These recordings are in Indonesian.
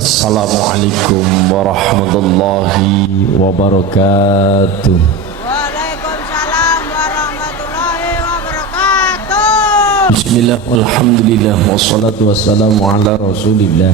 Assalamualaikum warahmatullahi wabarakatuh. Waalaikumsalam warahmatullahi wabarakatuh. Bismillah, alhamdulillah, wassalatu wassalamu ala rasulillah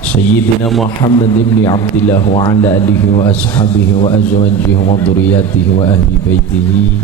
Sayyidina Muhammad ibn Abdillah wa ala alihi wa ashabihi wa azwajihi wa dhurriyyatihi wa ahli baitihi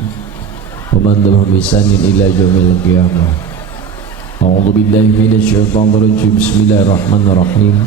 wa man tabi'ahum bi ihsanin ila yaumil qiyamah. A'udzu billahi minasy syaithanir rajim. Bismillahirrahmanirrahim.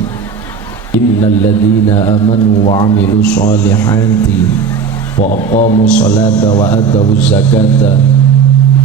Innal ladzina amanu wa 'amilus shalihati wa aqamus salata wa atawuz zakata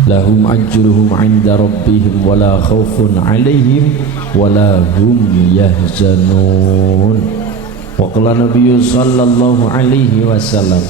lahum ajruhum 'inda rabbihim wala khaufun 'alaihim wala hum yahzanun. Wa qala nabiyyu sallallahu alaihi wasallam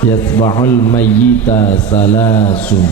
yatba'ul mayyita thalathun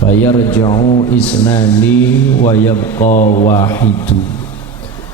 fayarji'u isnani wa yabqa wahidu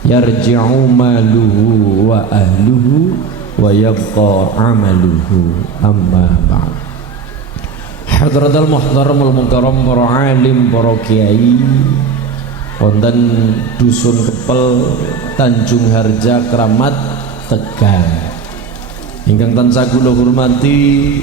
yarji'u maluhu wa ahluhu wa yabqa amaluhu. Amma ba'd. Hadratul muhtaramul mukarram, para alim, para kiai wonten dusun Kepel, Tanjung Harja, Kramat, Tegal ingkang tansah kula hormati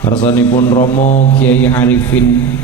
rasanipun Romo Kiai Arifin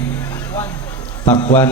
Takwan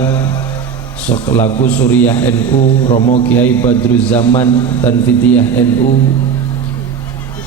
selaku Suriah NU, Romo Kiai Badruzzaman Tanfidiyah NU,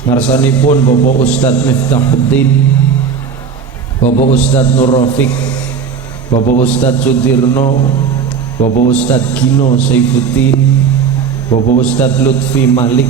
ngarsanipun Bapak Ustadz Miftahuddin, Bapak Ustadz Nur Rafiq, Bapak Ustadz Sudirno, Bapak Ustadz Gino Saifuddin, Bapak Ustadz Lutfi Malik,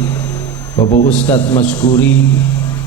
Bapak Ustadz Maskuri,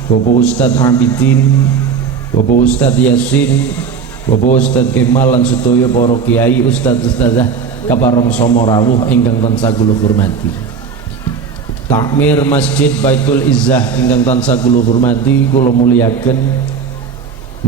Bapak Ustadz Hamidin, Bapak Ustadz Yasin, Bapak Ustadz Kemal lan sedaya para kiai, ustadz ustadzah kapareng sama rawuh ingkang tansah kula hormati. Takmir Masjid Baitul Izzah ingkang tansah kula hormati, kula muliaken.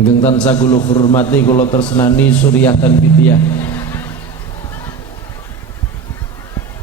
Ingkang tansah kula hormati, kula tresnani Suriah Tanfidiyah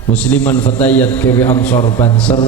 Musliman Fatayat KW Ansor Banser,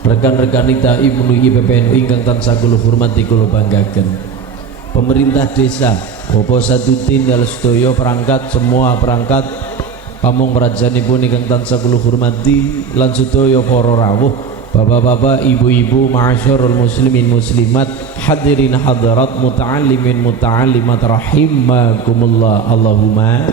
rekan-rekan Ita Ibnu IPPNU ingkang tansah kula hormati, kula banggaken. Pemerintah desa, Bapak Saduddin dan sedaya perangkat, semua perangkat pamong prajanipun ingkang tansah kula hormati lan sedaya para rawuh, bapak-bapak, ibu-ibu, ma'asyarul muslimin muslimat, hadirin hadirat, muta'allimin muta'allimat rahimakumullah. Allahumma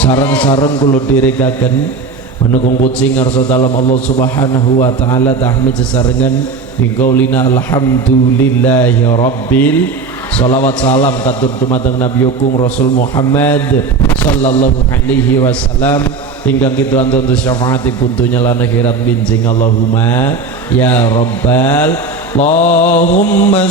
sareng-sareng kula direkaken menukung kucing ngarsa dalam Allah subhanahu wa ta'ala tahmid sesarengan bingkaulina alhamdulillahi rabbil. Salawat salam katur dumateng Nabi Hukum Rasul Muhammad sallallahu alaihi wasallam hingga kita antun syafaati puntunya lan akhirat binjing. Allahumma ya rabbal Allahumma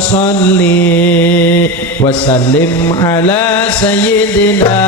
salli wa sallim ala sayyidina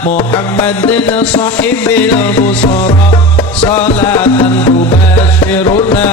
Muhammadin sahibil busara salatan tubashiruna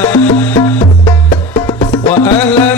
wa ahlana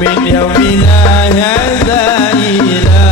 من يومنا هذا إلى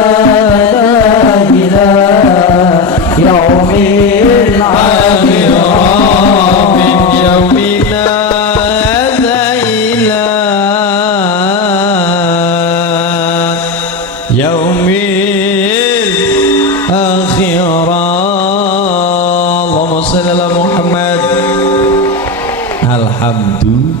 Alhamdulillah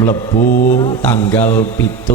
mlebu tanggal 7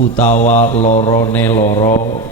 utawa lorone loro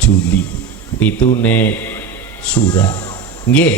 Juli pitune Sura nggih.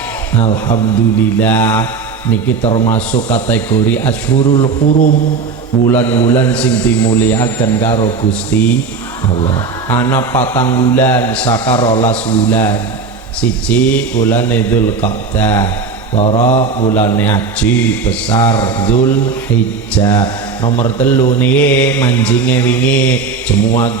Alhamdulillah niki termasuk kategori Asyhurul Hurum, bulan-bulan sing dimulyakaken karo Gusti Allah. Ana 4 bulan saka 12 bulan. Siji bulane Dzulqa'dah, loro bulane Haji besar Dzulhijjah. Nomor 3 niki manjinge wingi Jumuah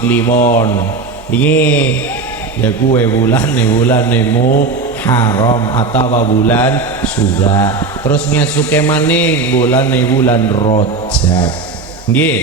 Kliwon. Niki ya kuwe bulane Muharram atau bulan Syura. Terus ngesuke maning bulan Rajab. Nggih,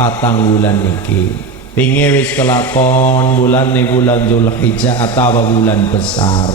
4 bulan niki. Pinge wis kelakon bulan Dzulhijjah atau bulan besar.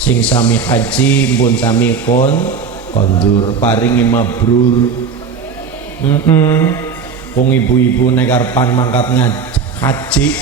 Sing sami haji pun sami kondur paringi mabrur. Wong ibu-ibu nek karepan mangkat haji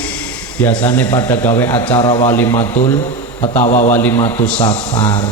biasanya pada gawe acara walimatul atau walimatus safar,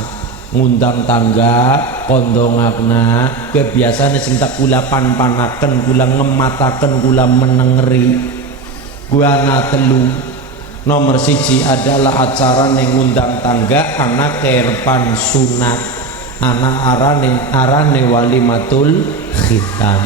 ngundang tangga kondongakna. Kebiasaan sing tak kula pan-panaken, kula ngemataken, kula menengeri. Gua ana 3. Nomor 1 adalah acara yang ngundang tangga anak kerpan sunat, anak arane walimatul khitan.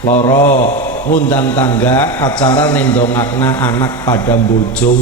Loro ngundang tangga acara nendongakna anak pada bojo.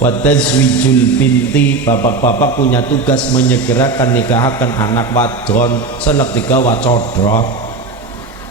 Wadazwijul binti, bapak-bapak punya tugas menyegerakan nikahakan anak wadon selektika wacodrot.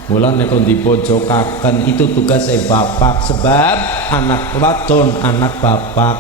Mulane kon dibojokaken itu tugas bapak, sebab anak wadon anak bapak,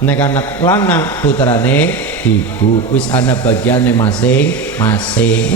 nek anak lanang putrane ibu. Wis ana bagiane masing-masing.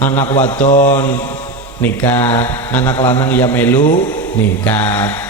Anak wadon nikah, anak lanang ya melu nikah.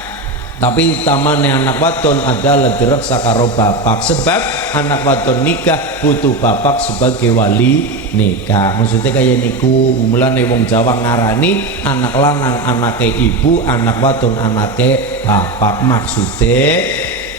Tapi utamanya anak wadon adalah derek sakaro bapak, sebab anak wadon nikah butuh bapak sebagai wali nikah. Maksudnya kayak niku, mulane wong Jawa ngarani anak lanang anake ibu, anak wadon anake bapak. Maksudnya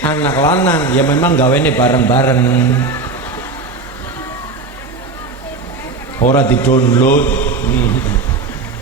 anak lanang ya memang gawene bareng-bareng, ora di-download.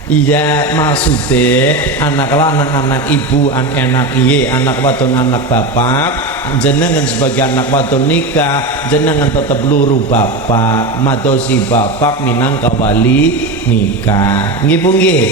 Iya, maksudnya anak lanang anak ibu, anak iye, anak wadon anak bapak. Jenengan sebagai anak wadon nikah, jenengan tetap luru bapak, madosi bapak minangka wali nikah. Nggih Bu nggih?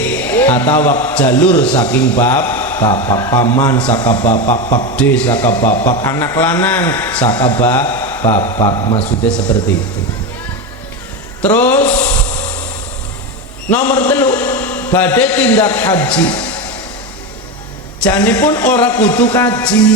Atau jalur saking bapak paman saka bapak, pakde saka bapak, anak lanang saka bapak. Maksudnya seperti itu. Terus nomor 3 badhe tindak haji. Jane pun ora kudu kaji.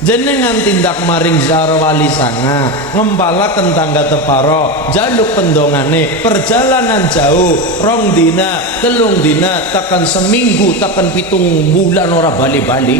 Jenengan tindak maring zara wali sanga, ngempalaken tangga teparo, jaluk pendongane, perjalanan jauh, 2 dina, 3 dina, tekan seminggu, tekan 7 bulan ora bali-bali.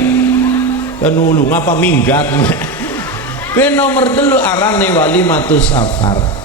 Kan ulu ngapa minggat. Kowe nomor 3 arane walimatus safar.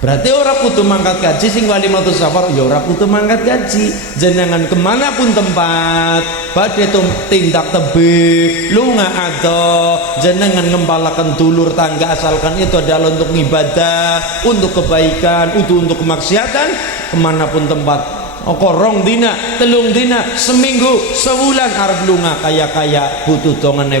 Berarti orang kudu mangkat gaji sing walimatus safar ya ora kudu mangkat gaji. Jenengan kemanapun tempat badhe tindak tebih lunga ado, jenengan ngempalaken dulur tangga asalkan itu adalah untuk ibadah, untuk kebaikan, untuk kemaksiatan, kemanapun tempat. Korong dina, 3 dina, seminggu, sebulan arep lunga kaya butuh dongane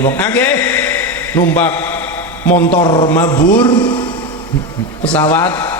wong akeh. Numpak motor mabur, pesawat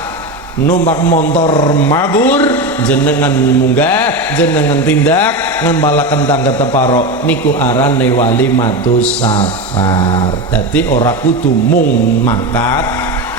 numpak motor mabur, jenengan munggah, jenengan tindak ngembalaken tangga teparo, niku arane walimatus safar. Dadi ora kudu mung mangkat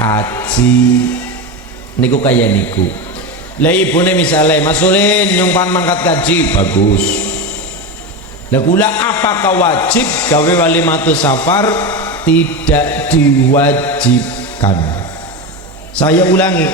haji. Niku kaya niku. Lah ibune misale Mas Ulin nyumpan mangkat haji, bagus. Lah kula apakah wajib gawe walimatus safar? Tidak diwajibkan. Saya ulangi,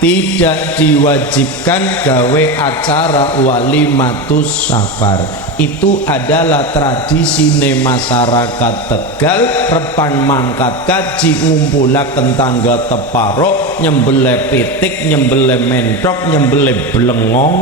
tidak diwajibkan gawe acara walimatus safar. Itu adalah tradisi masyarakat Tegal. Repan mangkat kaji ngumpulaken tangga teparo, nyembelih pitik, nyembelih mentok, nyembelih blengong,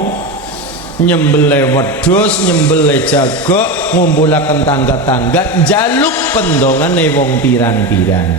nyembelih wedhus, nyembelih jago, ngumpulaken tangga-tangga, jaluk pendongane wong pirang-pirang.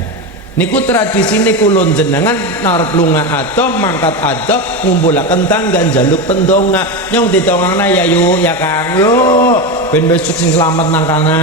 Niku tradisine kula jenengan narep lunga adoh mangkat adoh ngumpulaken tangga njaluk pendonga nyong ditongangna ya yuk ya Kang yuk ben besok sing selamat nang kana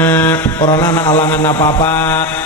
ora ana alangan apa-apa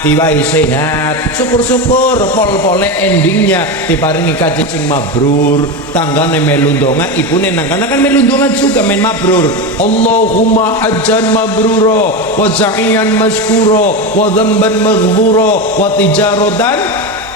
diwai sehat syukur-syukur pol-pole endingnya diparingi kaji sing mabrur tanggane melu ndonga ibune nang kana kan melu ndonga juga men mabrur Allahumma hajjan mabrura wa sa'iyan maskura wa dzamban maghfura wa tijaratan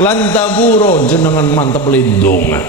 lan tabura jenengan mantep lindunga.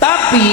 Tapi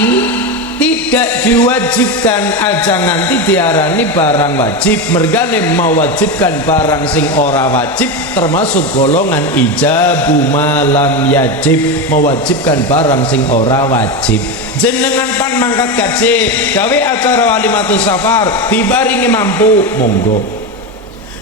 tidak diwajibkan aja nganti diarani barang wajib mergane mewajibkan barang sing ora wajib termasuk golongan ijabu malam yajib mewajibkan barang sing ora wajib. Jenengan pan mangkat gaji gawe acara walimatus safar dibaringi mampu monggo.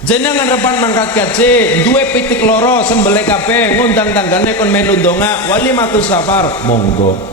Jenengan repan mangkat gaji duwe pitik loro sembelih kabeh ngundang tanggane kon melu ndonga walimatus safar monggo.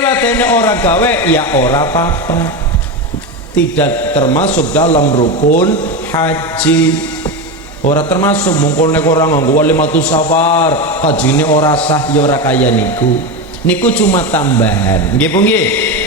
Wadene ora gawe ya ora apa-apa, tidak termasuk dalam rukun haji, ora termasuk mungkul nek ora nganggo walimatus safar kajine ora sah ya ora kaya niku cuma tambahan nggih po nggih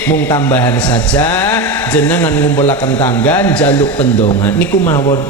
mung tambahan saja jenengan ngumpulaken tangga njaluk pendonga niku mawon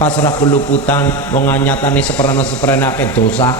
pasrah keluputan wong nyatane seperana akeh dosa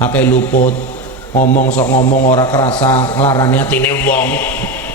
akeh luput ngomong sok ngomong ora kerasa nglarani atine wong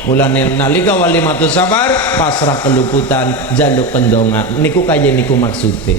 mulane nalika walimatus safar pasrah keluputan jaluk pendonga niku kaya niku maksude.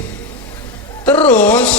Terus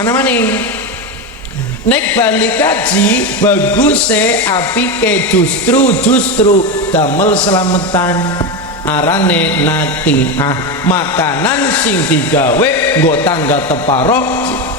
ana maning nek balik kaji baguse apike justru damel selametan arane natiah makanan sing digawe nggo tangga teparo.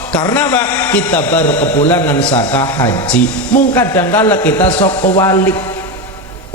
Karena apa? Kita baru kepulangan saka haji mung kadangkala kita sok walik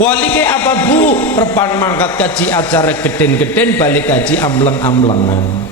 apa bu? Repan mangkat kaji acara geden-geden balik kaji amleng-amlengan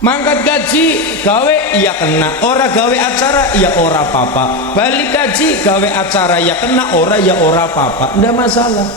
mangkat gaji gawe iya kena ora gawe acara ya ora apa-apa balik kaji gawe acara ya kena ora ya ora apa-apa ndak masalah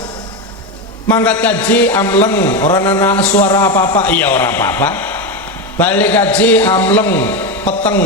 mangkat kaji amleng orang nana suara apa-apa iya ora apa-apa balik kaji amleng peteng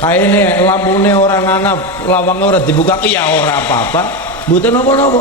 kaine lampune orang anak lawangnya orang dibuka iya ora apa-apa mboten napa-napa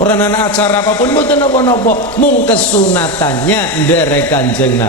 orang anak acara apapun mboten napa-napa mung kesunatannya nderek Kanjeng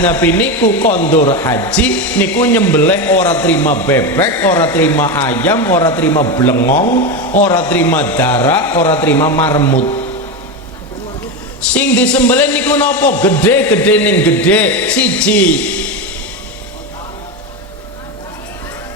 Nabi niku kondur haji niku nyembelih ora terima bebek ora terima ayam ora terima blengong ora terima darah ora terima marmut sing disembelih niku napa gede ning gede siji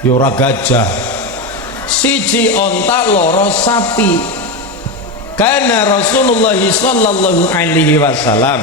ya ora gajah siji onta loro sapi karena Rasulullah sallallahu alaihi wasallam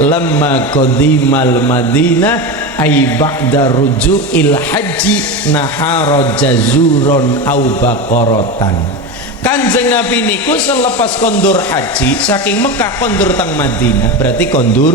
lamma qadimal Madinah ay ba'da ruju'il haji nahara jazuron au baqaratan. Kanjeng Nabi niku selepas kondur haji saking Mekah kondur tang Madinah berarti kondur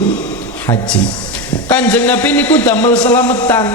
haji. Kanjeng Nabi niku damel selametan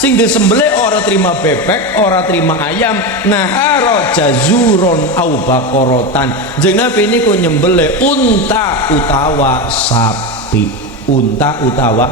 sing disembelih ora terima bebek ora terima ayam nahara jazuron au baqaratan. Kanjeng Nabi niku nyembelih unta utawa sapi unta utawa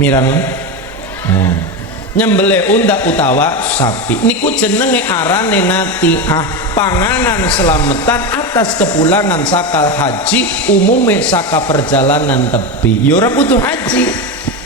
mirang nyembelih unta utawa sapi niku jenenge arane natiah panganan selamatan atas kepulangan saka haji umume saka perjalanan tebi ya ora butuh haji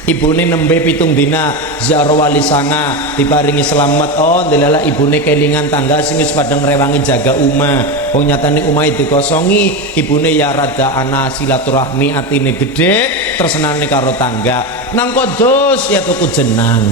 ibune nembe pitung dina ziarah wali sanga diparingi selamat oh ndelala ibune kelingan tangga sing wis padang rewangi jaga umah wong nyatane umahe dikosongi ibune ya rada ana silaturahmi atine gede tersenane karo tangga nang Kudus ya tuku jenang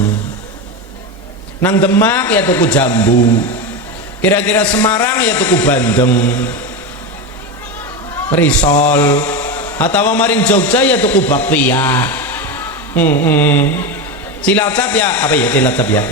nang Demak ya tuku jambu kira-kira Semarang ya tuku bandeng risol atau maring Jogja ya tuku bakpia Cilacap ya apa ya Cilacap ya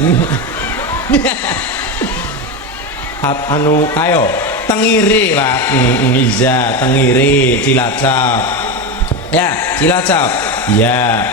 anu ayo Tengiri Pak Iza Tengiri Cilacap ya Cilacap ya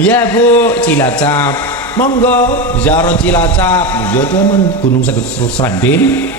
ya Bu Cilacap monggo ziarah Cilacap ya teman Gunung Serandil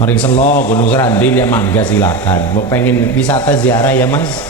maring Selo Gunung Serandil ya mangga silakan mau pengen wisata ziarah ya Mas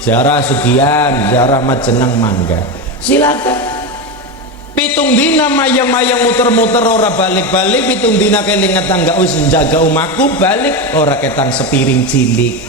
Ziarah Sugihan, ziarah Majenang mangga. Silakan. Pitung dina mayang-mayang muter-muter ora balik-balik, pitung dina kelinget tangga wis njaga omahku balik ora ketang sepiring cilik.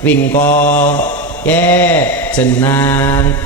Wingko, jenang,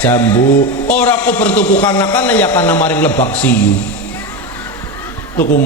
jambu. Ora kok bertukukan akan ya karena maring lebak siu. Tuku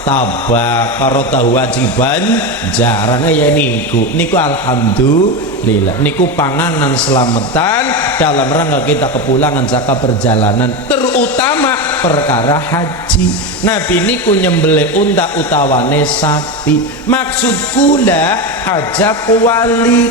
tabak karo tahu wajiban jarane ya niku alhamdulillah niku panganan selamatan dalam rangka kita kepulangan zakat perjalanan, terutama perkara haji. Nabi niku nyembelih unta utawane sapi. Maksudku ndak aja kuali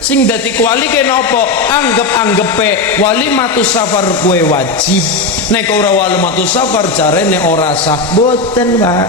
sing dadi kuali ke nopo anggap-anggepe walimatus safar kue wajib. Nek ora walimatus safar jarene ora sah. Boten Pak,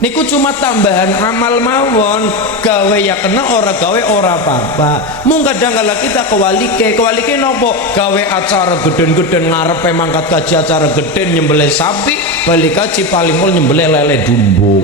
niku cuma tambahan amal mawon. Gawe ya kena, ora gawe ora apa-apa. Mung kadang kala kita kewalike nopo gawe acara geden-geden ngarepe mangkat kaji acara geden nyembelih sapi, balik kaji paling mul nyembelih lele dumbo.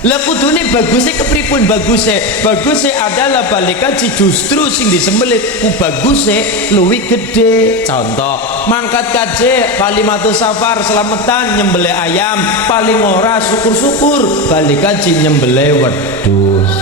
Lah kudune bagusnya kepripun? Bagusnya adalah balik kaji justru sing disembelih ku bagusnya luwih gede. Contoh mangkat kaji kalimatus safar selamatan nyembelih ayam, paling ora syukur-syukur balik kaji nyembelih wedhus.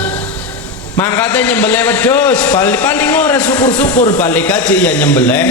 Mangkatnya nyembelih wedhus paling ora syukur-syukur balik kaji ya nyembelih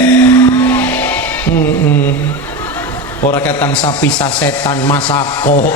ora ketang sapi sasetan masako.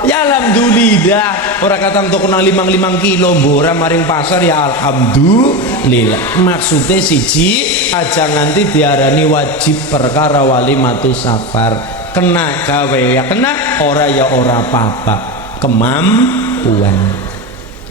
Ya alhamdulillah, orang kata untuk kena 5 kilo ora maring pasar ya alhamdulillah. Maksudnya siji aja nganti diarani wajib perkara walimatus safar. Kena gawe ya kena, ora ya ora apa-apa. Kemampuan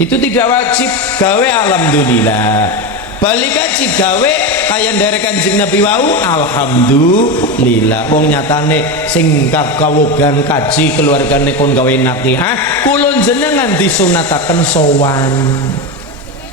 itu tidak wajib gawe alhamdulillah. Balik kaji gawe kaya dari Kanjeng Nabi wau alhamdulillah. Wong nyatane sing kawogan kaji keluargane kon gawe nakihah kula jenengan disunataken sowan.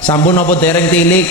Sampun apa dereng tilik?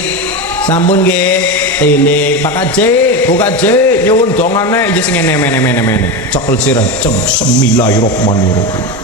Sampun nggih tilik. Pak Kaji, Bu Kaji nyuwun dongane ya sing mene-mene cekel sirah ceng bismillahirrahmanirrahim.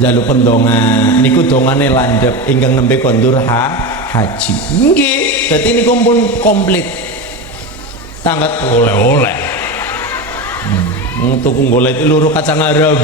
Jaluk pendonga niku dongane landhep ingkang nembe kondur haji. Nggih, dadi niku pun komplit. Tangkat oleh-oleh. Tuku golek luru kacang Arab.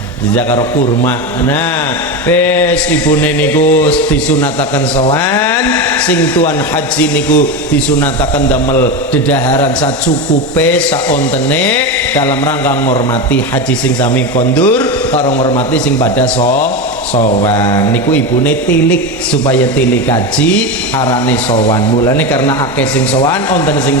Dijak karo kurma. Nah, wis ibune niku disunataken sowan, sing tuan haji niku disunataken damel dedaharan sacukupe saontene dalam rangka ngormati haji sing sami kondur karo ngormati sing pada sowan. Niku ibune tilik supaya tilik haji arane sowan. Mulane karena akeh sing sowan, onten sing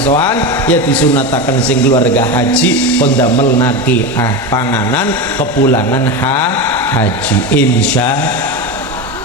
sowan ya disunataken sing keluarga haji kon damel nakiah panganan kepulangan haji insya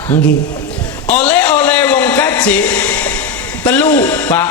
nggih. Oleh-oleh wong kaji telu Pak,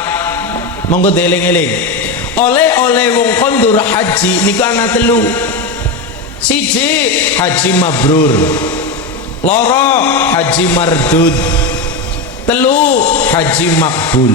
monggo dieling-eling. Oleh-oleh wong kondur haji niku ana telu. Siji haji mabrur, loro haji mardud, telu haji makbul.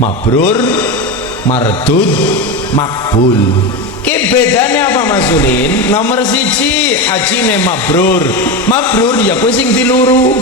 Mabrur, mardud, makbul. Ki bedane apa Mas Ulin? Nomor siji hajine mabrur. Mabrur ya kuwi sing diluru.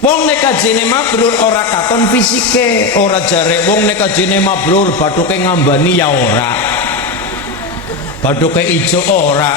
Wong nek hajine mabrur ora katon fisike, ora jare wong nek hajine mabrur bathuke ngambani ya ora. Bathuke ijo ora,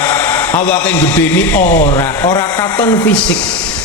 awake gedeni ora katon fisik.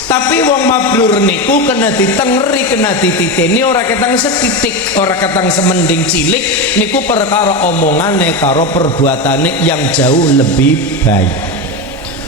Tapi wong mabrur niku kena ditengeri, kena dititeni ora ketang setitik, ora ketang semending cilik niku perkara omongane karo perbuatane yang jauh lebih baik.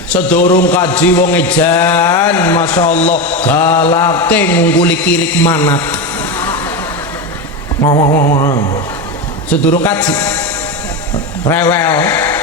Sedurung kaji wong ejan masyaallah galake ngungkuli kirik manak. Sedurung kaji rewel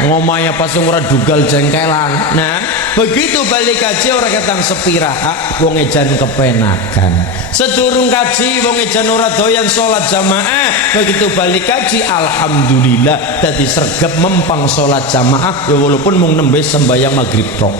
ngomongnya pas ora dugal jengkelan. Nah begitu balik kaji orang ketang sepiraha wong ejan kepenakan. Sedurung kaji wong ejan ora doyan sholat jamaah, begitu balik kaji alhamdulillah dadi sregep mempang sholat jamaah ya walaupun mung nembe sembahyang maghrib tok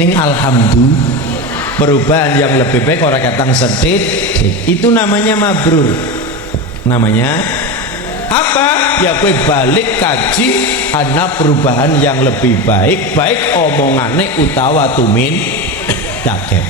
ning alhamdulillah perubahan yang lebih baik orang ketang sedikit. Itu namanya mabrur, namanya Apa? Ya kowe balik kaji ana perubahan yang lebih baik, baik omongane utawa tumin dakem.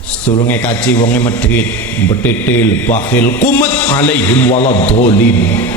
Sedurunge kaji wonge medhit, betitil, bakhil, kumet alaihim waladhdallin.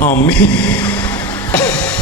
Amin.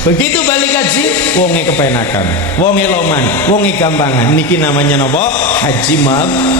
Begitu balik kaji, wonge kepenakan, wonge loman, wonge gampangan. Niki namanya napa? Haji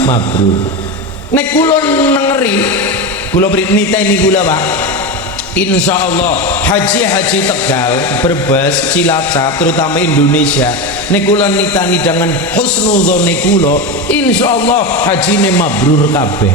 mabrur. Nek kula nengeri, kula niteni kula Pak. Insyaallah haji Tegal, Brebes, Cilacap, terutama Indonesia. Nek kula nitani dengan husnuzone kula, insyaallah hajine mabrur kabeh.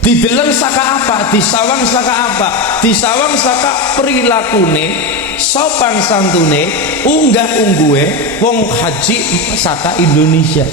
Dideleng saka apa? Disawang saka apa? Disawang saka perilakune, sopan santune, unggah ungguhe wong haji saka Indonesia.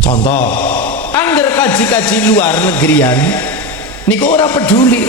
Contoh, angger kaji luar negerian niku ora peduli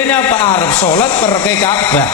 ini apa arep salat perke Ka'bah.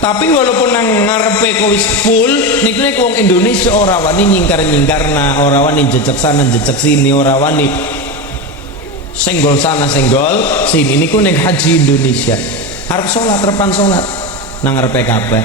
Tapi walaupun nang ngarepe wis full niku wong Indonesia ora wani nyingkar-nyingkarna, ora wani jejak sana jejak sini, ora wani senggol sana senggol sini. Niku ning haji Indonesia arep salat repan salat nang ngarepe Ka'bah.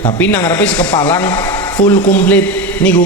Tapi nang ngarepe sekepalang full komplit niku.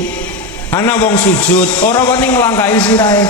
Ana wong sujud ora wani nglangkai sirahe.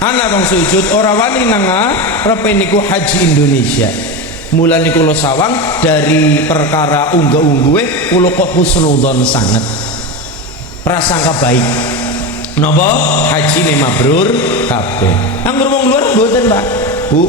Ana wong sujud ora wani nang ngarepe niku haji Indonesia. Mulane kula sawang dari perkara unggah-ungguhe kula kok husnudzon sanget. Prasangka baik. Napa hajine mabrur kabeh. Angger wong luar mboten, Pak. Bu,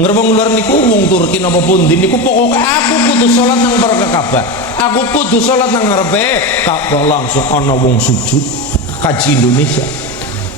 angger wong luar niku wong Turki napa pundi niku pokoke aku kudu salat nang perke Ka'bah. Aku kudu salat nang ngarepe Ka'bah, langsung ana wong sujud. Kaji Indonesia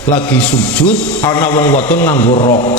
lagi sujud ana wong wadon nganggo rok.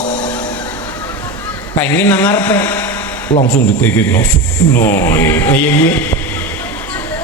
Pengen nang ngarepe langsung dipegeng iya kuwi.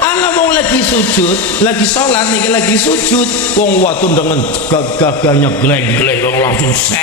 Ana wong lagi sujud, lagi salat niki lagi sujud, wong wadon dengan gagahnya gleng-gleng langsung seh.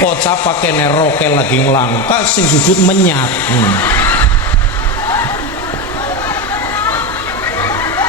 Kocap pakai neroke lagi ngelangka sing sujud menyat.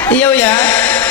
Iya ya,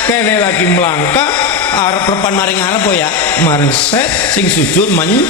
kene lagi melangkah arep repan maring arep ya, maring set sing sujud menyuk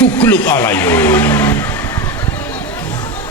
tugluk alayun.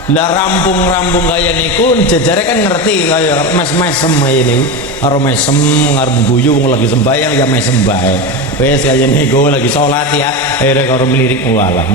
Lah rampung kaya niku jajare kan ngerti kaya mes-mesem kaya niku. Karo mesem ngarep guyu wong lagi sembayang ya mesem bae. Wis kaya niku lagi salat ya, akhirnya karo melirik walah.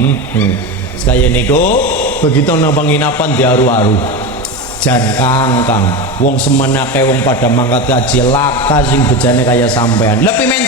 Kaya niku begitu nang penginapan diaru-aru. Jan kangkang wong semenake wong pada mangkat kaji laka sing bejane kaya sampean. Lha pimen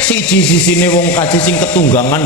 siji sisine wong kaji sing ketunggangan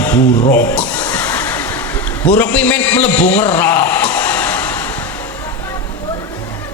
buruk pimen mlebu ngerok.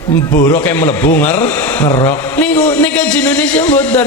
Buruk kayak mlebu ngerok niku kaji Indonesia mboten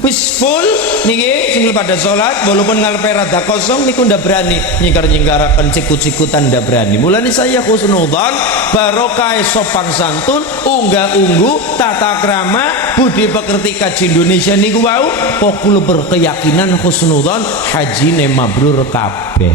wis full niki sing pada salat walaupun ngarepe rada kosong niku ndak berani nyingkar-nyingkaraken cikut-cikutan ndak berani. Mulane saya husnudzon barokah sopan santun unggah-ungguh tata krama budi pekerti kaji Indonesia niku wau kok kula berkeyakinan husnudzon hajine mabrur kabeh.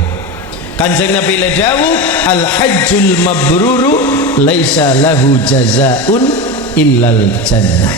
Kanjeng Nabi dawuh al hajjul mabruru laisa lahu jazaun illal jannah.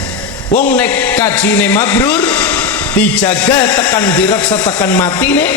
Wong nek kajine mabrur dijaga tekan direksa tekan matine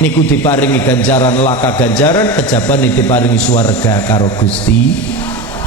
niku diparingi ganjaran laka ganjaran kejaban diparingi swarga karo Gusti.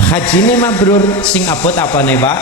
Hajine mabrur sing abot apane Pak?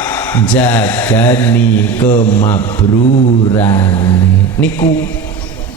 Jagani kemabrurane niku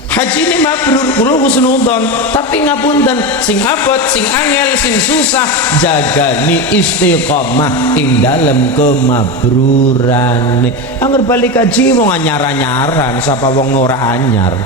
hajine mabrur. Kula husnudzon tapi ngapunten sing abot sing angel sing susah jagani istiqomah ing dalem kemabrurane. Angger balik kaji wong anyar-anyaran sapa wong ora anyar.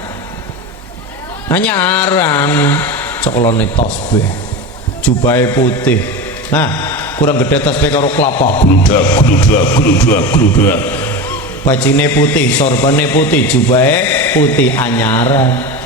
Anyaran coklone tasbih jubahe putih. Nah, kurang gede tasbih karo kelapa gludak. Bajine putih, sorbane putih, jubahe putih anyaran.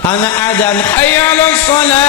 Anak adzan hayya 'alas shalah.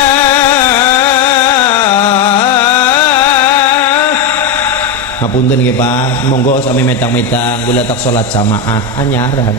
Ngapunten nggih Pak, monggo sami medang-medang kula tak salat jamaah anyaran.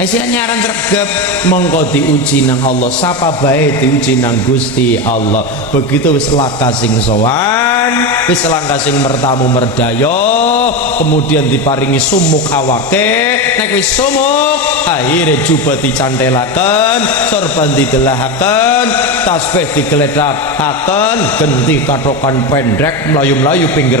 Si anyaran sregep monggo diuji nang Allah, sapa bae diuji nang Gusti Allah. Begitu wis laka sing sowan sopan, wis langkah sing mertamu merdayo, kemudian diparingi sumuk awake, nek wis sumuk akhirnya jubah dicantelaken, sorban didelahaken, tasbih digeledahaken, genti katokan pendek melayu-melayu pinggir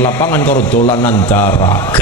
lapangan karo dolanan darah.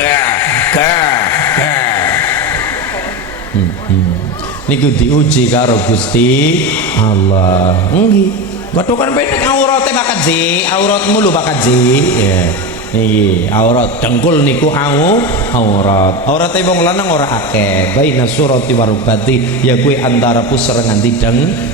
Niku diuji karo Gusti Allah. Nggih. Katokan pendek aurate bakal ji, auratmu lho bakal ji. Ya. Niki aurat dengkul niku aurat. Aurate wong lanang ora akeh. Baina surati warubati ya kuwi antara puser nganti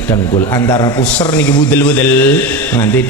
dengkul. Antara puser niki budel-budel nganti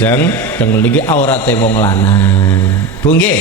dengkul niki aurate wong lanang. Bu nggih.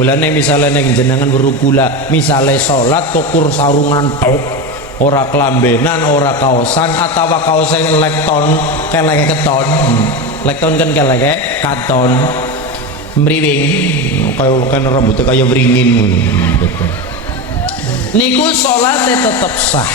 Mulane misale nek jenengan berukula, misale salat tukur sarungan tok, ora kelambenan, ora kaosan, atawa kaose lekton, keleke keton. Lekton kan keleke katon. Mriwing kaya kan rambutnya kaya wringin ngono. Niku salate tetep sah.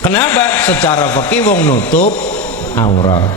Kenapa? Secara fikih wong nutup aurat.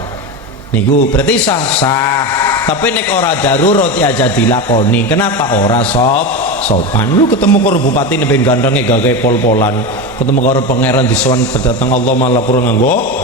Niku berarti sah. Tapi nek ora darurat ya aja dilakoni. Kenapa? Ora sopan. Lu ketemu karo bupati nek gandenge gagahe pol-polan, ketemu karo pangeran disuwan datang Allah malah kurang nganggo.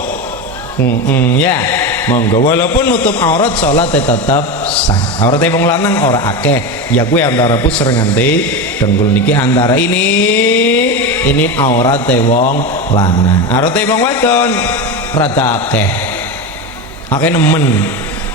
Ya, monggo walaupun nutup aurat salat tetap sah. Aurate wong lanang ora akeh. Ya kuwi antara puser nganti dengkul niki antara ini aurate wong lanang. Aurate wong wadon rada akeh. Akeh nemen.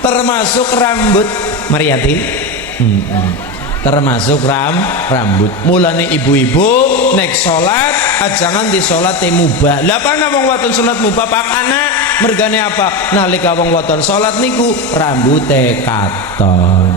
Termasuk rambut Mariati. Termasuk rambut. Mulane ibu-ibu nek salat ajangan di salat mubah. Lah pana wong wadon salat mubah pak anak mergane apa? Nalika wong wadon salat niku rambute katon.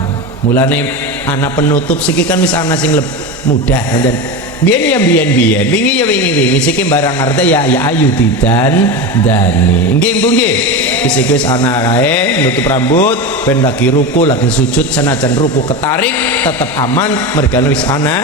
Mulane anak penutup siki kan wis ana sing mudah dan biyen ya biyen wingi ya wingi siki barang arte ya ayu didandani. Nggih Bu nggih. Siki wis ana kae nutup rambut ben lagi ruku lagi sujud senajan ruku ketarik tetap aman mergane wis ana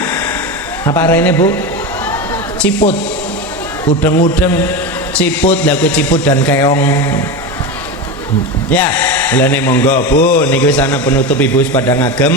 apa arene Bu? Ciput. Udeng-udeng ciput, lah kuwi ciput dan keong. Ya, lene monggo Bu, niki wis ana penutup ibu wis pada ngagem,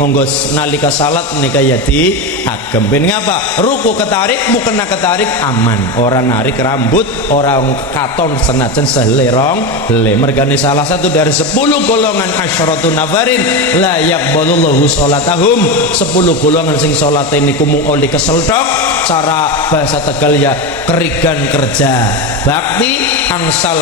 monggo nalika salat nika ya diagem. Ben ngapa? Ruku ketarik, mukena ketarik aman, ora narik rambut, ora katon senajan selerong le. Mergane salah satu dari 10 golongan asyaratun nafarin la yaqbalullahu salatahum, 10 golongan sing salate niku mung oli keseltok, cara bahasa Tegal ya kerigan kerja bakti, angsal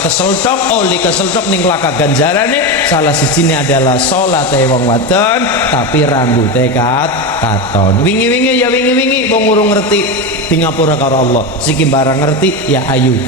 keseltok, oli keseltok ning laka ganjarane salah sijine adalah salate wong wadon tapi rambute katon. Wingi-wingi ya wingi-wingi wong urung ngerti di ngapura karo Allah. Siki barang ngerti ya ayu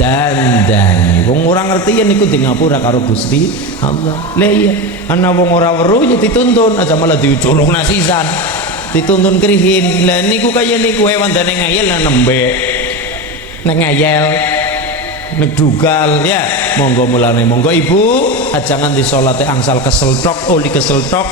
dandani. Wong ora ngerti ya niku di ngapura karo Gusti Allah. Lah iya, ana wong ora weruh ya dituntun aja malah diuculuk nasisan. Dituntun krihin. Lah niku kaya niku wandane ngayel nang nembe. Nek ngayel nek dugal ya monggo mulane monggo ibu ajangan di salate angsal keseltok oli keseltok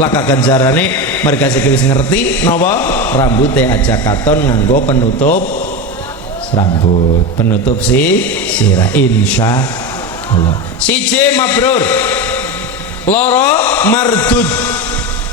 laka ganjarane mereka wis ngerti napa rambute aja katon nganggo penutup rambut penutup sirah insya Allah. Siji mabrur, loro mardud.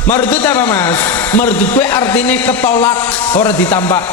Mardud apa Mas? Mardud kuwi artine ketolak ora ditampak.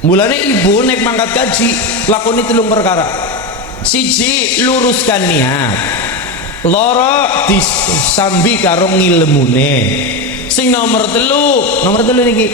Mulane ibu nek mangkat gaji lakoni 3 perkara. Siji luruskan niat, loro disambi karo ngilmune. Sing nomor telu niki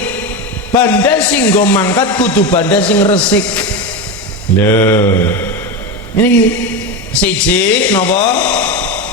banda sing nggo mangkat kudu banda sing resik. Lho. Ini siji napa?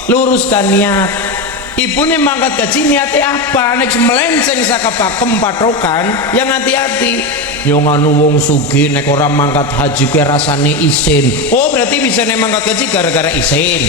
Luruskan niat. Ibune mangkat gaji niatnya apa? Nek melenceng saka pakem patrokan yang hati-hati. Yo nganu wong sugih nek ora mangkat haji kuwi rasane isin. Oh berarti bisa nek mangkat gaji gara-gara isin.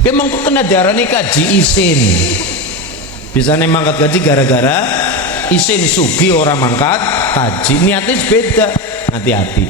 Ki mengko kena diarani kaji isin. Bisa nek mangkat gaji gara-gara isin sugih ora mangkat haji. Niatnya beda. Hati-hati.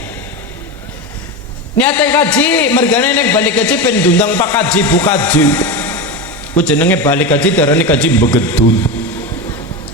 Niatnya kaji mergane nek balik gaji ben diundang Pak Kaji Bu Kaji. Ku jenenge balik kaji darane kaji begedun.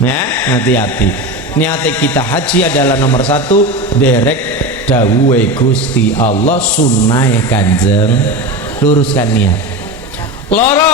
Ya, hati-hati. Niate kita haji adalah nomor 1 derek dawuhe Gusti Allah, sunnah Kanjeng. Luruskan niat. Loro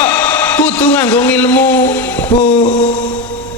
kudu nganggo ilmu, Bu.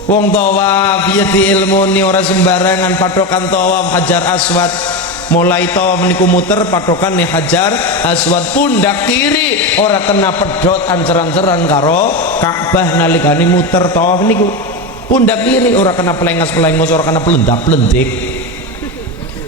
Wong tawaf ya diilmuni ora sembarangan. Patokan tawaf Hajar Aswad, mulai tawaf niku muter patokan nih Hajar Aswad, pundak kiri ora kena pedhot ancer-anceran karo Ka'bah nalikane muter tawaf niku. Pundak kiri ora kena pelengas-pelengos, ora kena pelendak-pelendik.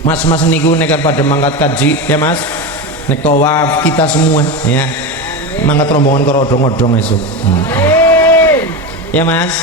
Mas-mas niku nek pada mangkat kaji ya Mas, nek tawaf kita semua ya mangkat rombongan karo odong-odong esuk. Ya Mas.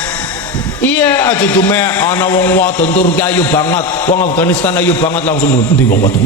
Iya aja dume ana wong wadon Turki ayu banget, wong Afghanistan ayu banget langsung ndi wong wadon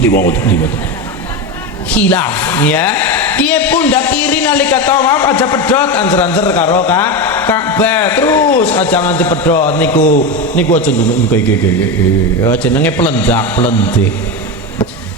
khilaf ya. Iya pundak kiri nalika tawaf aja pedhot ancer-ancer karo Ka'bah, terus aja nganti pedhot niku aja iki jenenge pelendak-pelendik.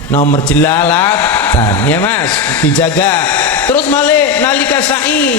Nomor jelalatan ya Mas, dijaga. Terus malih nalika sa'i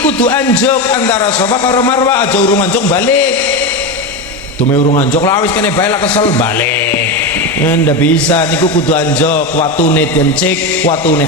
kudu anjuk antara Safa karo Marwah, aja urung anjuk balik. Tume urung anjuk lah wis kene bae lah kesel balik. Ndak bisa niku kudu anjuk watune diencik, watune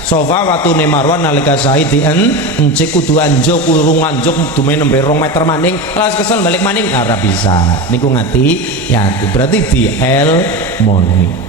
Safa watune Marwah nalika sa'i diencik kudu anjuk, urung anjuk dume nembe 2 meter maning las kesel balik maning ora bisa. Niku ngati ya berarti di elmoni.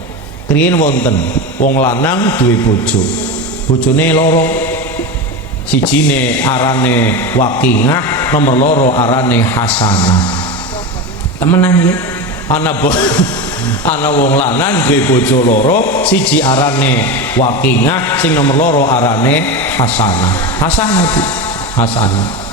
Kriyen wonten wong lanang duwe bojo. Bojone loro. Sijine arane Waqingah, nomor loro arane Hasanah. Temenan ya. Ana wong lanang duwe bojo loro, siji arane Waqingah, sing nomor loro arane Hasanah. Hasanah.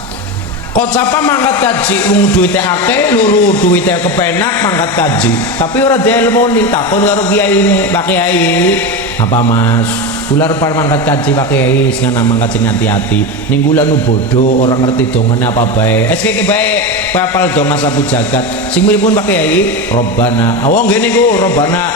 Kocapa mangkat kaji wong duwite akeh, luru duwite kepenak mangkat kaji. Tapi ora dielmoni, takon karo kiyaine, Pak Kiai. Apa Mas? Kula arep mangkat kaji Pak Kiai sing ana mangkat sing hati-hati. Ning kula nu bodho ora ngerti dongane apa bae. SKK bae apal donga sabu jagat. Sing miripun Pak Kiai, Robbana. Awong nggih niku Robbana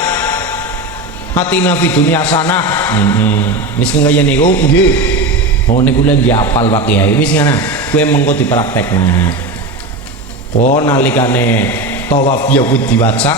atina fid dunya hasanah. Wis kaya niku nggih. Oh niku lha nggih apal Pak Kiai. Wis ngana, kowe mengko dipraktekna. Oh nalikane tawaf ya kuwi diwaca,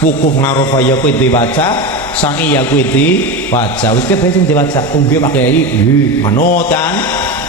wukuf Arafah ya kuwi diwaca, sa'i ya kuwi diwaca. Wis kabeh sing diwaca. Nggih Pak Kiai, nggih manut kan.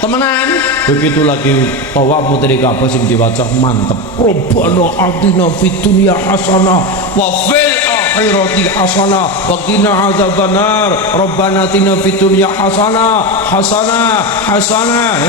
Temenan. Begitu lagi tawaf muteri Ka'bah sing diwaca mantep. Rabbana atina fid dunya hasanah wa fil akhirati hasanah wa qina adzabannar. Rabbana atina fid dunya hasanah.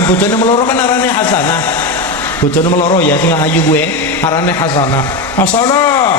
Bojone meloro kan arane hasanah. Bojone meloro ya sing ayu kuwe arane hasanah. Hasanah.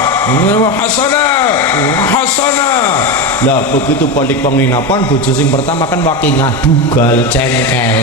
Lah begitu balik penginapan bojo sing pertama kan Waqingah dugal cengkel.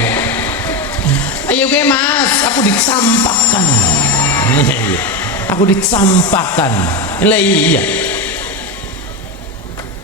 Ayo gue Mas, aku dicampakkan. Lah iya.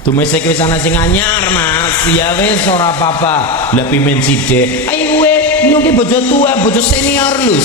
Tumesek wis ana sing anyar Mas. Ya wis ora apa-apa. Lah pimen sithik. Ayo gue nyuki bojo tua, bojo senior lho.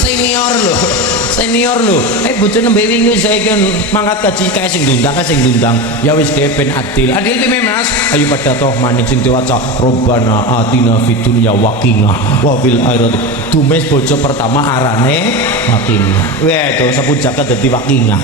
Bojo nembe wingi saiki mangkat kaji kae sing ndundang. Ya wis kepen adil pimen Mas. Ayo pada toh maning sing diwaca Robbana atina fid dunya waqingah wa fil akhirati. Tumes bojo pertama arane Waqingah. Weh to sapu jagat dadi Waqingah.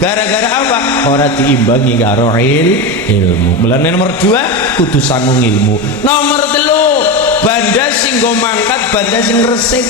Gara-gara apa? Ora diimbangi karo ilmu. Mulane nomor 2 kudu sangung ilmu. Nomor 3 banda sing go mangkat, banda sing resik.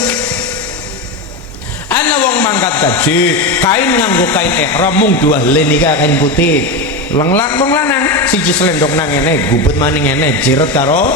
Ana wong mangkat kaji, kain nganggo kain ihram mung 2 helai nika kain putih. Lenglak wong lanang, siji slendok nang ngene, gubet maning ngene, jiret karo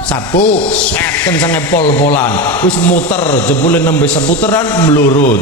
sapu, set kencenge pol-polan. Wis muter, jebule nembe seputeran mlurut.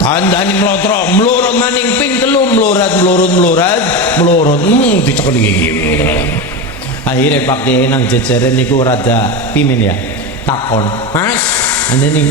Tandani mlotro, mlurut maning ping 3, mlurut. Dicekel iki. Akhirnya Pak Kiai nang jejeren niku rada pimin ya. Takon, "Mas, ane ning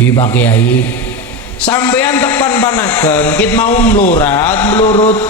iki Pak Kiai, sampean tekan panaken, kit mau mlurut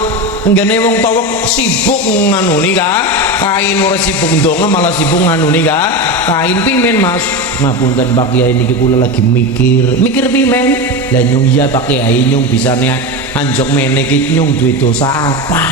nggene wong tawek sibuk nganuni ka kain, ora sibuk ndonga malah sibuk nganuni ka kain pimen Mas." Ngapunten Pak Kiai niki kula lagi mikir pimen. Lah nyung iya Pak Kiai, nyung bisane anjok mene iki nyung duwe dosa apa?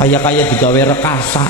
Kaya digawe rekasa.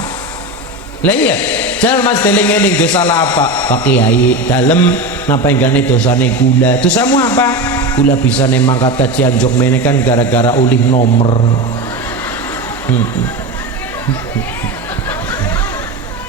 Lah iya, jar Mas delenge ning dosa apa? Pak Kiai, dalem napa enggane dosane kula? Dosamu apa? Kula bisane mangkat kaji anjok mene kan gara-gara ulih nomor.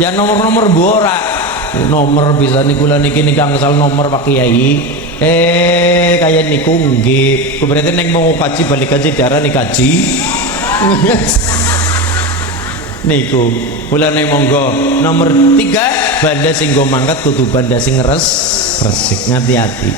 Ya nomor-nomor bora. Nomor bisa niku lah niki gangsal nomor Pak Kiai. Kayak niku nggih. Ku berarti nek mau kaji balik kaji darani kaji. Niku mulane monggo nomor 3 banda sing go mangkat kudu banda sing resik ngati-ati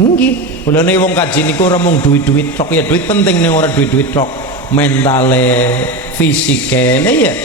nggih mulane wong kaji niku ora mung duit-duit tok ya duit penting ning ora duit-duit tok mentale fisike ya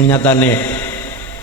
nyatane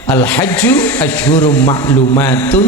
al hajju asyhurum ma'lumatun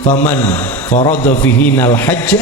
faman farada fihinal hajja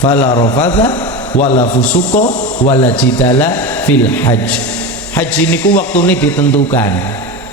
fala rafatha wala fusuqa wala jidala fil hajj. Haji niku waktune ditentukan.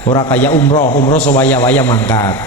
Ora kaya umroh sewaya-waya mangkat.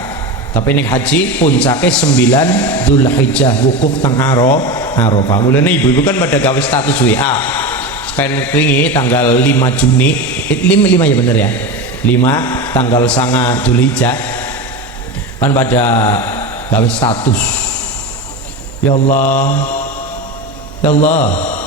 Tapi nek haji puncake 9 Dzulhijjah wukuf teng Arafah. Mulane ibu-ibu kan pada gawe status WA. Kan wingi tanggal 5 Juni, 5 ya bener ya. 5 tanggal 9 Dzulhijjah kan pada gawe status. Ya Allah. Ya Allah.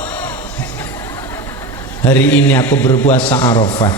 Hari ini aku berpuasa Arafah.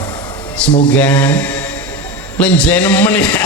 Semoga lenjen men ya.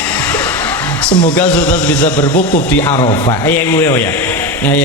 Semoga sudah bisa berwukuf di Arafah. Ya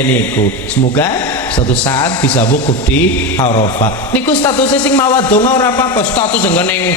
niku. Semoga suatu saat bisa wukuf di Arafah. Niku statusnya sing mawat donga ora apa-apa. Status enggak neng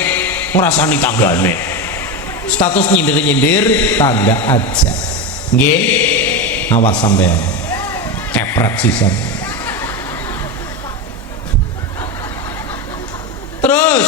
ngrasani tanggane. Status nyindir-nyindir tangga aja. Nggih. Awas sampean. Kepret sisan. Terus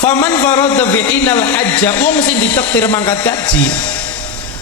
faman farada fi'inal hajja wong sing ditakdir mangkat kaji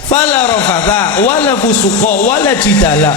fala rafatha wala fusuqa wala jidala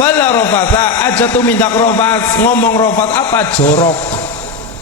fala rafatha aja tu minta rafat ngomong rafat apa jorok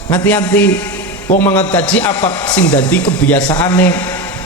hati-hati wong mangkat kaji apa sing dadi kebiasaane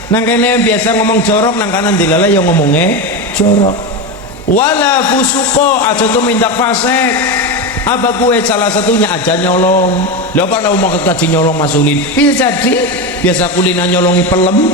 nang kene biasa ngomong jorok nang kanan dilala ya ngomongnya jorok wala fusuqa aja tu minta fasik apa kue salah satunya aja nyolong lho apa mau kaji nyolong masulin bisa jadi biasa kulina nyolongi pelem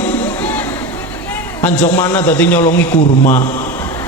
anjok mana tadi nyolongi kurma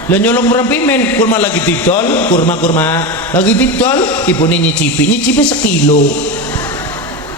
lah nyolong berapa kurma lagi didol kurma lagi didol ibune nyicipi sekilo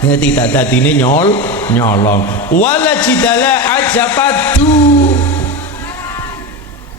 ya tidak tadi ini nyolong wala jidala aja padu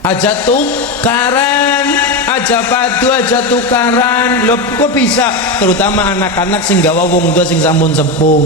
aja tukaran aja padu aja tukaran lho kok bisa terutama anak-anak sing gawa wong tua sing sampun sepuh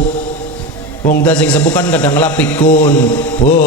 wong tua sing sepuh kan kadang lapikun bu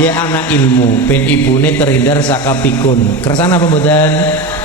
ya anak ilmu ben ibune terhindar saka pikun kersan apa mboten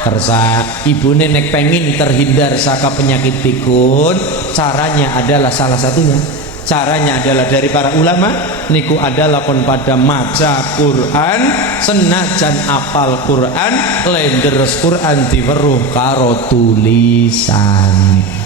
kersa ibune nek pengin terhindar saka penyakit pikun caranya adalah salah satunya caranya adalah dari para ulama niku adalah kon pada maca Quran senajan apal Quran lenderes Quran diweruh karo tulisan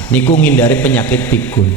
niku ngindari penyakit pikun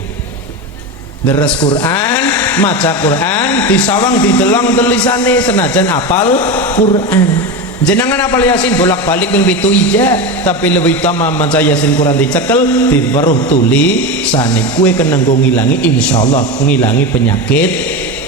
deres Quran maca Quran disawang didelong tulisane senajan apal Quran jenengan apal Yasin bolak-balik ping 7 ija tapi lebih utama maca Yasin Quran dicekel diweruh tulisane kue kena nggo ngilangi insyaallah ngilangi penyakit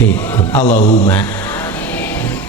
pikun Allahumma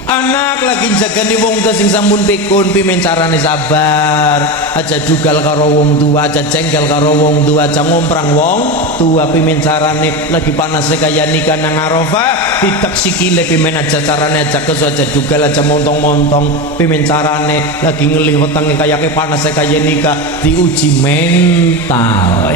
anak lagi jagani wong tua sing sampun pikun pimen carane sabar aja dugal karo wong tua aja jengkel karo wong tua aja ngomprang wong tua pimen carane lagi panasnya kaya nikah nang Arafah tidak sikile pimen aja carane aja kesu aja dugal aja montong-montong pimen carane lagi ngelih wetenge kaya panasnya kaya nikah diuji mental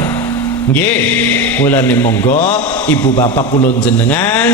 nggih mulane monggo ibu bapak kula jenengan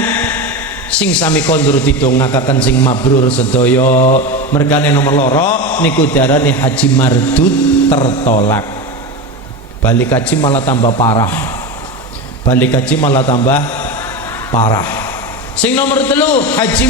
sing sami kondur didongakaken sing mabrur sedaya mergane nomor loro niku diarani haji mardud tertolak balik haji malah tambah parah balik haji malah tambah parah sing nomor 3 haji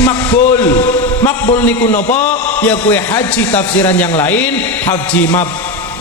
makbul niku napa ya kue haji tafsiran yang lain haji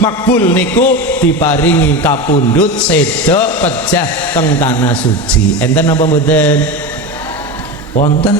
makbul niku diparingi kapundhut seda pejah teng tanah suci enten apa mboten wonten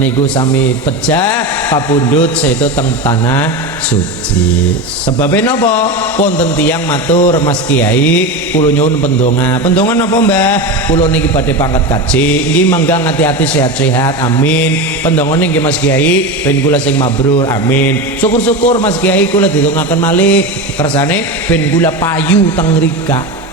niku sami pejah kapundhut sedo teng tanah suci sebabnya napa wonten tiyang matur Mas Kiai kula nyuwun pendonga napa Mbah kula niki badhe pangkat kaji nggih mangga ngati-ati sehat-sehat amin pendongane nggih Mas Kiai ben kula sing mabrur amin syukur-syukur Mas Kiai kula didongaken malih kersane ben kula payu teng mrika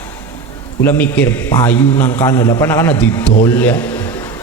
Kula mikir payu nang kana lha kana didol ya.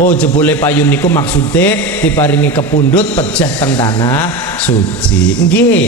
Oh jebule payu niku maksude diparingi kepundhut pejah teng tanah suci. Nggih,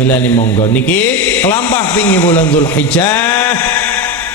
milane monggo niki kelampah pingi wulan Dzulhijjah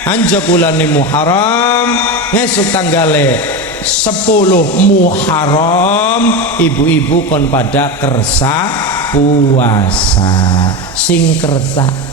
anjak wulane Muharram ngesuk tanggale 10 Muharram ibu-ibu kon pada kersa puasa sing kersa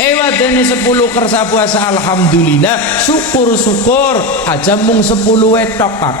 wadene 10 kersa puasa alhamdulillah syukur-syukur aja mung 10 wetok Pak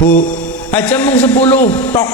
Bu aja mung 10 tok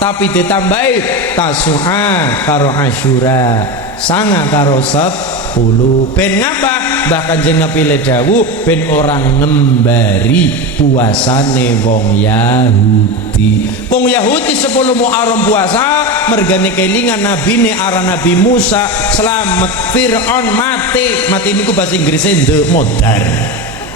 tapi ditambahi Tasu'a karo Asyura sanga karo 10 ben ngapa bahkan Kanjeng Nabi dawuh ben orang ngembari puasane wong Yahudi. Wong Yahudi 10 Muharram puasa mergane kelingan nabine aran Nabi Musa selamat Fir'aun mati niku bahasa Inggrisnya the modar.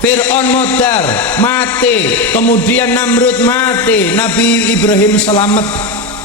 Fir'aun modar mati, kemudian Namrud mati, Nabi Ibrahim selamat.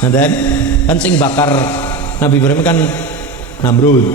Dan kan sing bakar Nabi Ibrahim kan Namrud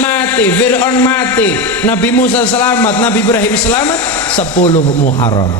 mati, Fir'aun mati, Nabi Musa selamat, Nabi Ibrahim selamat 10 Muharram.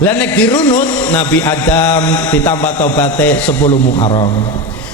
Lah nek dirunut Nabi Adam ditambah tobaté 10 Muharram.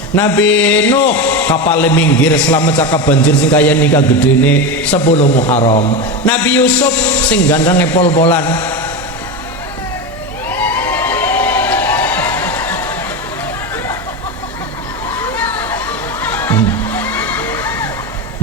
Nabi Nuh kapale minggir selamat cakap banjir sing kaya nikah gedene 10 Muharram. Nabi Yusuf sing gandeng pol-polan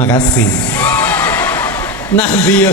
makasih. Nabi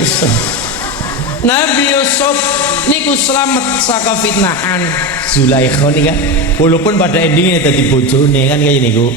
Yusuf niku selamat saka fitnahan Zulaikha nih kan walaupun pada endingnya dadi bojone kan kayak niku.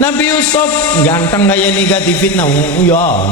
Nabi Yusuf ganteng kayak nika di fitnah ya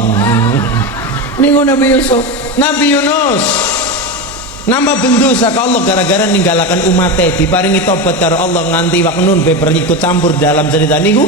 niku Nabi Yusuf. Nabi Yunus nambah bendu saka Allah gara-gara ninggalakan umatnya diparingi tobat karo Allah nganti waknun beber ikut campur dalam cerita niku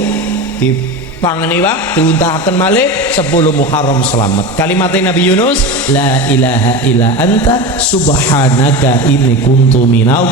di pangniwa diuntahaken malih 10 Muharram selamat. Kalimatnya Nabi Yunus la ilaha illa anta subhanaka inni kuntu minadh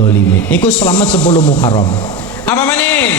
dhalimin. Iku selamat 10 Muharram. Apa maning?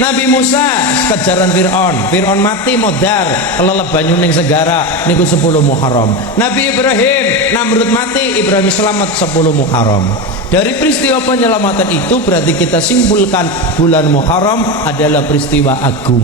Nabi Musa kejaran Fir'aun mati modar kelelep banyu ning segara niku 10 Muharram. Nabi Ibrahim Namrud mati Ibrahim selamat 10 Muharram. Dari peristiwa penyelamatan itu berarti kita simpulkan bulan Muharram adalah peristiwa agung.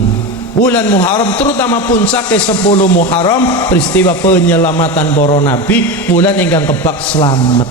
Bulan Muharram terutama puncaknya 10 Muharram peristiwa penyelamatan para nabi, bulan ingkang kebak selamat.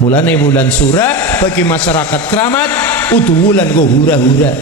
Mulane bulan surah bagi masyarakat keramat, udu bulan go hura-hura,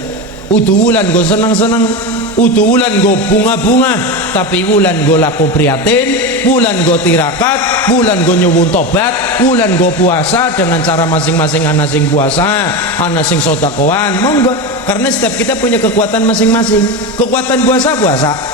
udu bulan go senang-senang, udu bulan go bunga-bunga, tapi bulan go laku prihatin, bulan go tirakat, bulan go nyuwun tobat, bulan go puasa dengan cara masing-masing. Ana sing puasa, ana sing sedekahan, monggo. Karena setiap kita punya kekuatan masing-masing. Kekuatan puasa,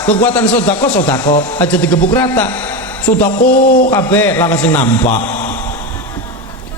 kekuatan sedekah, aja digebuk rata. Sedekah kabeh lang sing nampak.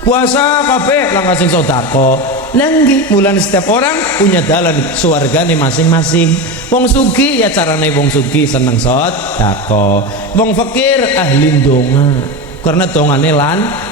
Puasa kabeh lang sing sedekah. Lenggi, mulane setiap orang punya dalan suargane masing-masing. Wong sugih ya carane wong sugih seneng sedekah. Wong fakir ahli donga. Karena dongane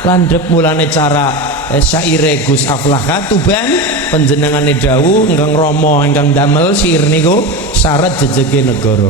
landhep mulane cara syaire Gus Aflah Tuban panjenengane dawuh ingkang rama ingkang damel syair niku syarat jejege negara.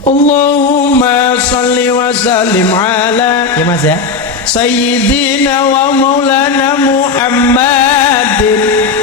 Allahumma shalli wa sallim ala ya Mas ya Sayyidina wa Maulana Muhammadin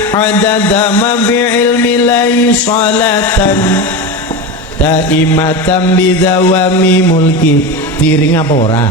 adada ma bi ilmi lahi salatan daimatan bidawami mulki tiring apa ora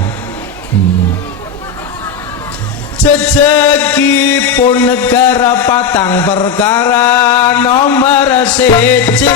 jejegi pun negara patang perkara nomor siji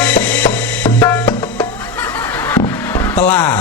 telah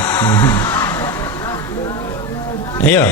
ayo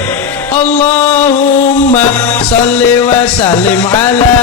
Allahumma salli wa sallim ala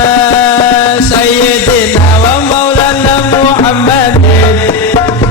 sayyidina wa maulana Muhammadin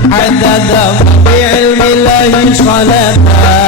adada bi ilmi lahi salatan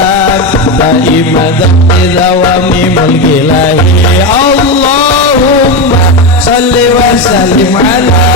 daimatan bidawami mulki lahi Allahumma salli wa sallim ala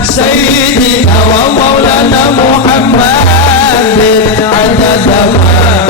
sayyidina wa maulana Muhammadin adada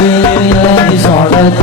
billahi salatan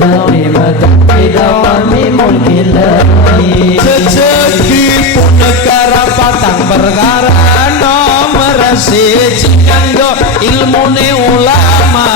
daimatan bidawami mulki lahi jejegi pun negara patang perkara nomor siji kanggo ilmune ulama.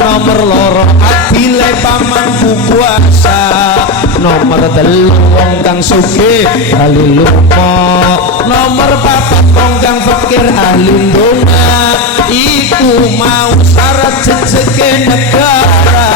Nomor loro adile pamangku kuasa. Nomor telu wong kang sugih ahli lupa. Nomor papat wong kang fakir ahli ndonga. Iku mau syarat jejeke negara.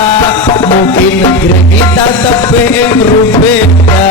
Mungkin negeri kita tebing berbeda.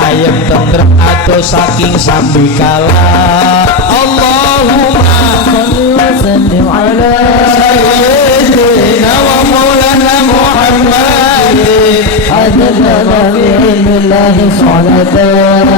Ayam tentrem atau saking sambikala. Allahumma sholli wa sallim ala sayyidina wa maulana Muhammadin. Adada bi ilmillahi salatan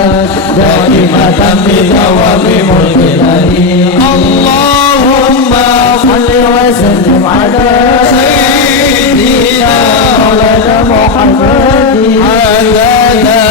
daimatan bi dawami mulkillahi. Allahumma sholli wa sallim ala sayyidina maulana Muhammadin. Adada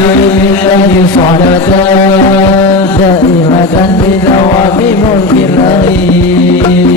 billahi salatan daimatan bi dawami mulkillahi.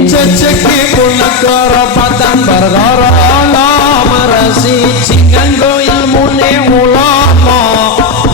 Jejeki pun negara patang perkara. Nomor siji nganggo ilmune ulama.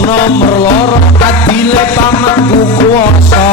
Nomor loro adile pamangku kuwasa.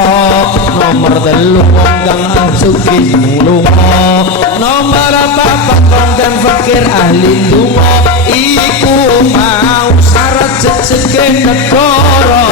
Nomor telu wong kang sugih lunga. Nomor papat wong kang fakir ahli donga. Iku mau syarat jejeke negara.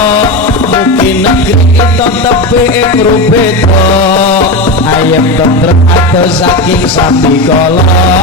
Mungkin negeri kita tebing rubeda. Ayam tentrem atau saking sambikala.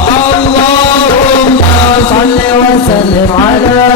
Allahumma sholli wa sallim ala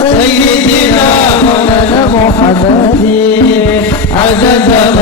sayyidina maulana Muhammadin. Adada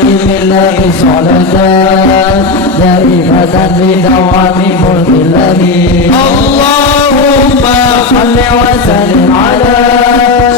ilmillahi salatan daimatan bi dawami mulkillahi. Allahumma sholli wa sallim ala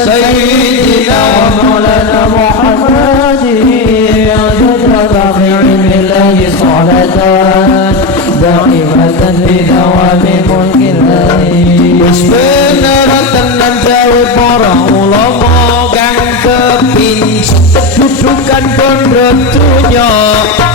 sayyidina wa maulana Muhammadin. Adada ilmillahi salatan daimatan bi dawami mulkillahi. Wis bener tenan dawuh para ulama kang kepincut kedudukan bondo dunya.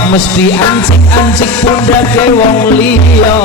Mesti ancik-ancik pundake wong liya.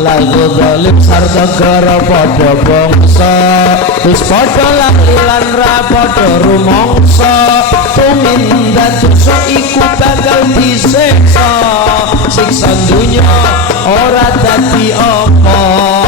Lagu zalim sarta gara padha bangsa. Wis padha lakilan ra padha rumangsa. Tumindak dosa iku bakal disiksa. Siksa dunya ora dadi apa.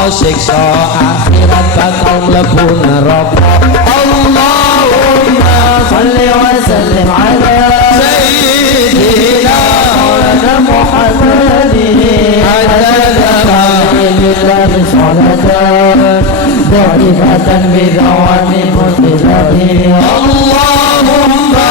Siksa akhirat bakal mlebu neraka. Allahumma sholli wa sallim ala sayyidina maulana Muhammadin. Adada billahi salatan daimatan bi dawami mulkillahi. Allahumma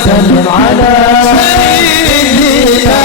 sallim ala sayyidina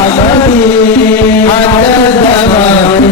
Muhammadin. Adada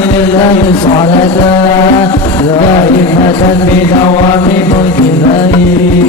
billahi salatan daimatan bi dawami mulkillahi.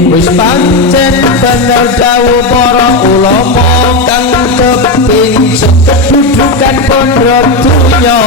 Wis pancen bener dawuh para ulama kang kepincut kedudukan bondo dunya.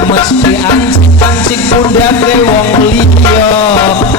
Mesti ancik-ancik pundake wong liya.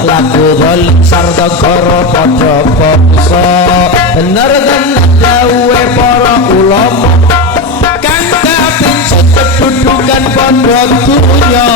Lagu zalim sarta gara padha bangsa. Bener tenan dawuhe para ulama kang kepincut kedudukan bondo dunya.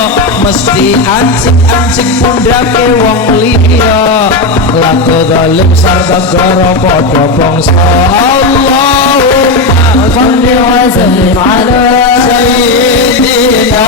Mesti ancik-ancik pundake wong liya. Lagu zalim sarta gara padha bangsa. Allahumma sholli wa sallim ala sayyidina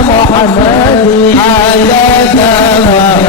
Muhammadin. Adada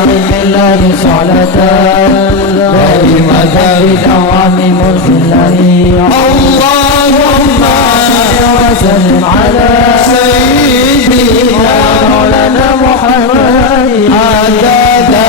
ilmillahi salatan daimatan bi dawami mulkillahi. Allahumma sholli wa sallim ala sayyidina maulana Muhammadin. Adada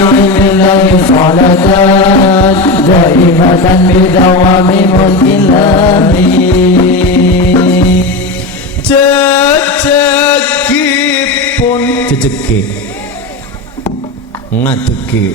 ilmillahi salatan daimatan bi dawami mulkillahi. Jejeki ngadegi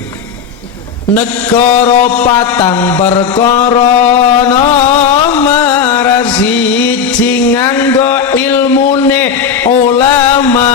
negara patang perkara. Nomor siji nganggo ilmune ulama.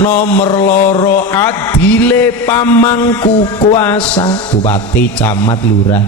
Nomor loro adile pamangku kuasa. Bupati, camat, lurah.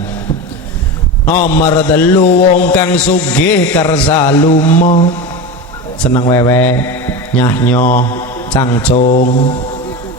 Nomor telu wong kang sugih kersa lumo. Seneng wewe, nyah-nyoh, cangcung,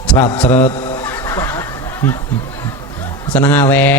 crat-cret. Seneng awe,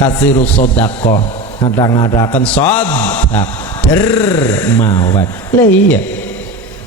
kasih sedekah. ngada-ngadaken sodak dermawan. Lah iya.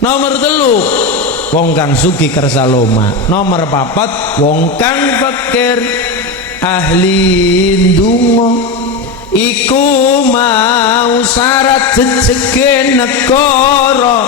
Nomor 3 wong kang sugih kersa loma. Nomor 4 wong kang fakir ahli ndonga iku mau syarat jejege negara.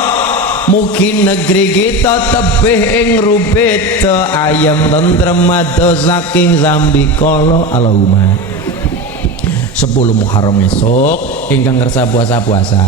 Mugi negeri kita tebih ing rubet ayam tentrem adoh saking sambikala. Allahumma 10 Muharram esuk ingkang kersa puasa-puasa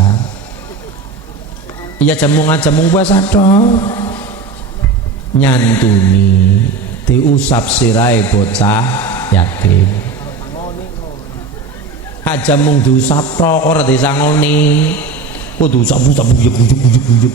iya jamung puasa toh nyantuni diusap sirahe bocah yatim aja mung diusap tok ora disangoni kudu usap-usap buyuk-buyuk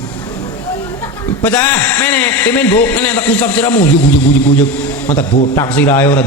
bocah menek pimen Bu menek tak usap siramu buyuk-buyuk mantek botak sirahe ora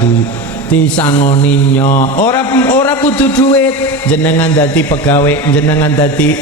disangoni nyok ora kudu duit jenengan dadi pegawai jenengan dadi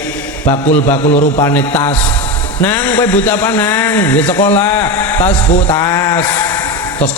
bakul-bakul rupane tas nang kowe butuh apa nang di sekolah tas Bu tas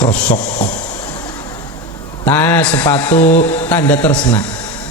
krosok tas sepatu tanda tresna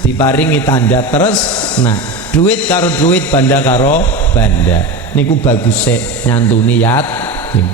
diparingi tanda tresna duit karo duit banda karo banda niku bagus nyantuni yatim.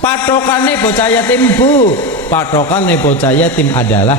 Patokane bocah yatim Bu patokane bocah yatim adalah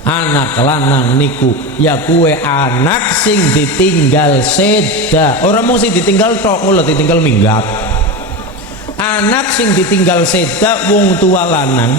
anak lanang niku ya kue anak sing ditinggal seda orang mau sing ditinggal tok lho ditinggal minggat anak sing ditinggal seda wong tua lanang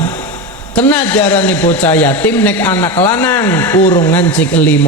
kena jarane bocah yatim nek anak lanang urung ngancik 15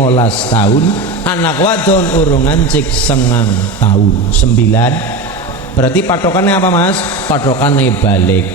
tahun anak wadon urung ngancik 9 tahun 9 berarti patokannya apa Mas? Patokannya balik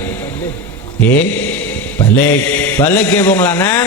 balik ke wong lanang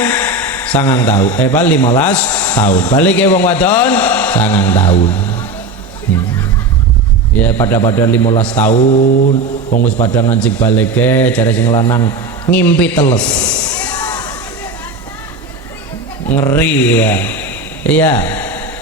9 tahun 15 tahun balik ke wong wadon 9 tahun ya pada 15 tahun wong wis pada ngancik balik ke jare sing lanang ngimpi teles ngeri ya iya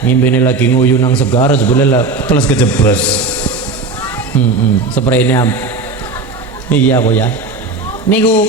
ngimpine lagi nguyu nang segara sebelah teles kejebres spraynya iya kok ya niku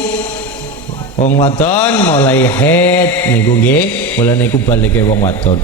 wong wadon mulai head niku nggih mulai niku balik ke wong wadon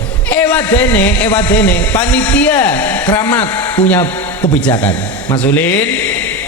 wadene panitia keramat punya kebijakan Mas Ulin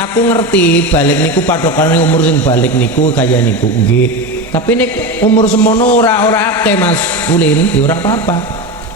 aku ngerti balik niku patokane umur sing balik niku kaya niku nggih tapi nek umur semono ora akeh Mas Ulin ya ora apa-apa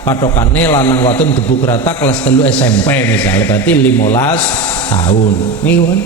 patokane lanang wadon gebuk rata kelas 3 SMP misalnya berarti 15 tahun niku kan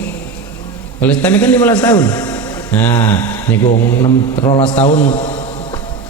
kelas SMP kan 15 tahun nah niku 13 tahun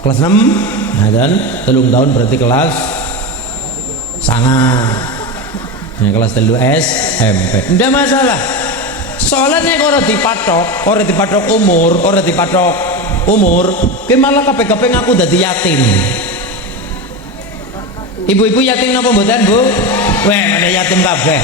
kelas 6 nah dan 3 tahun berarti kelas sangat nah kelas 3 SMP ndak masalah soalnya ora dipatok umur ke malah kabeh-kabeh ngaku dadi yatim ibu-ibu yatim napa mboten Bu weh ada yatim kabeh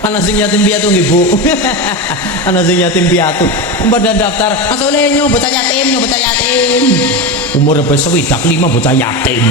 ana sing yatim piatu nggih Bu ana sing yatim piatu pada daftar Mas Oleh nyo bocah yatim umur wis 25 bocah yatim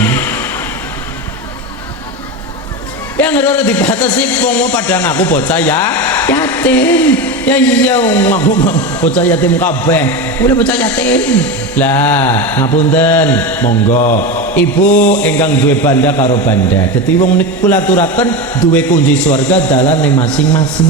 yang ora dibatasi wong pada ngaku bocah yatim ya iya ngaku bocah yatim kabeh udah bocah yatim lah ngapunten monggo ibu ingkang duwe banda karo banda dadi wong niku aturaken duwe kunci surga dalane masing-masing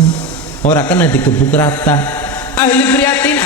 ora kena digebuk rata ahli prihatin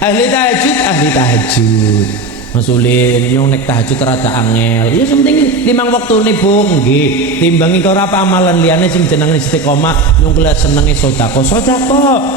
ahli tahajud Mas Ulin yang nek tahajud rada angel ya penting 5 waktu nih Bu nggih timbangi karo apa amalan liyane sing jenenge istiqomah yang kelas senenge sedekah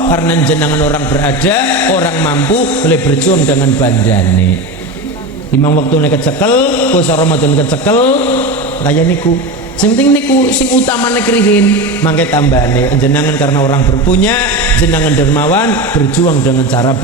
karena jenengan orang berada orang mampu boleh berjuang dengan bandane 5 waktu nek kecekel puasa Ramadan kecekel kaya niku sing penting niku sing utamane krihin mangke tambane jenengan karena orang berpunya jenengan dermawan berjuang dengan cara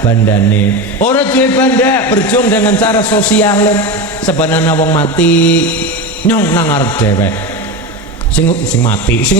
bandane ora duwe banda berjuang dengan cara sosial sebenarnya wong mati nyong nang arep dhewek sing mati sing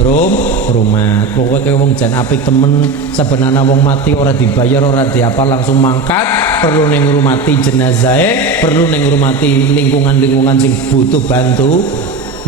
rumah pokoknya wong jan apik temen sebenarnya wong mati ora dibayar ora diapa langsung mangkat perlu neng rumati jenazahe perlu neng rumati lingkungan sing butuh bantu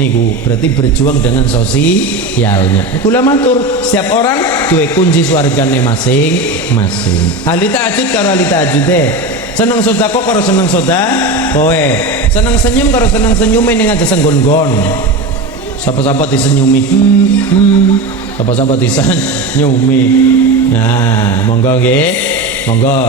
niku berarti berjuang dengan sosialnya kula matur setiap orang duwe kunci swargane masing-masing ahli tahajud karo ahli tahajud seneng sedekah karo seneng kowe, seneng senyum karo seneng senyume ning aja senggon-gon. Sapa-sapa disenyumi, sapa-sapa disenyumi. Nah, monggo nggih, monggo.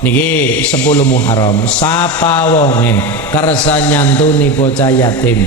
Niki 10 Muharram, sapa wonge kersa nyantuni bocah yatim,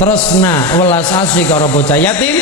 tresna welas asih karo bocah yatim,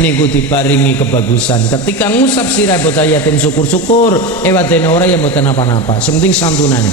niku diparingi kebagusan. Ketika ngusap sirah bocah yatim, syukur-syukur, ewadene ora ya mboten napa-napa, sing penting santunane.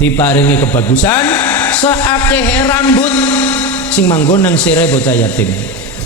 Diparingi kebagusan saakeh rambut sing manggon nang sirah bocah yatim.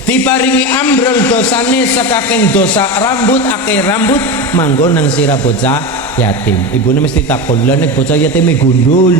Diparingi ambrol dosane sakakeng dosa rambut, akeh rambut manggon nang sirah bocah yatim. Ibune mesti takon, lha nek bocah yatime gundul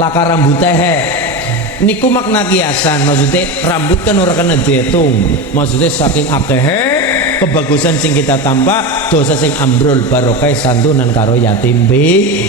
laka rambute niku makna kiasan, maksudnya rambut kan ora kena diitung, maksudnya saking akehe kebagusan sing kita tampak, dosa sing ambrol barokah santunan karo yatim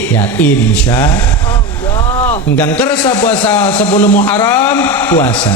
ya insyaallah. Enggang kersa puasa 10 Muharram puasa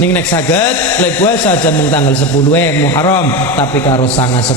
ning nek saged le puasa aja mung tanggal 10 Muharram, tapi karo sanga 10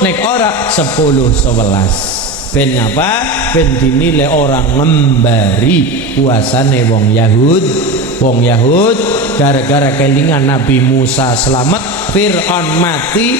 nek ora 10 11. Ben ngapa? Ben dinilai orang ngembari puasane wong Yahud gara-gara kelingan Nabi Musa selamat, Fir'aun mati,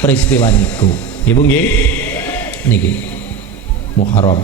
peristiwa niku. Ibu nggih niki Muharram.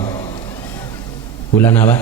Bulan apa?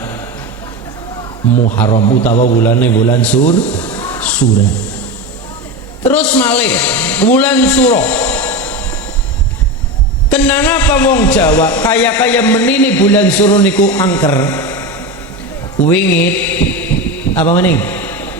Muharram utawa bulan Surah. Terus malih bulan Suro. Kenapa wong Jawa kaya menini bulan Suro niku angker, wingit, apa maning?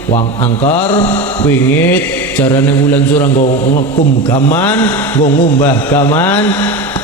Wang angker, wingit, jarane bulan Suro nggo ngekum gaman, nggo ngumbah gaman,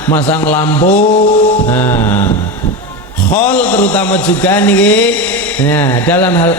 masang lampu. Nah, hall terutama juga nih. Nah,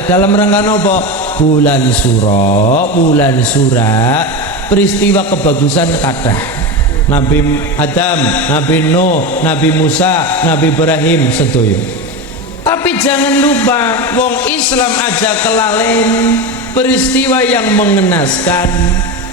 dalam rangka nopo? Bulan Suro, bulan Surah, peristiwa kebagusan kathah. Nabi Adam, Nabi Nuh, Nabi Musa, Nabi Ibrahim sedoyo. Tapi jangan lupa wong Islam aja kelalen peristiwa yang mengenaskan.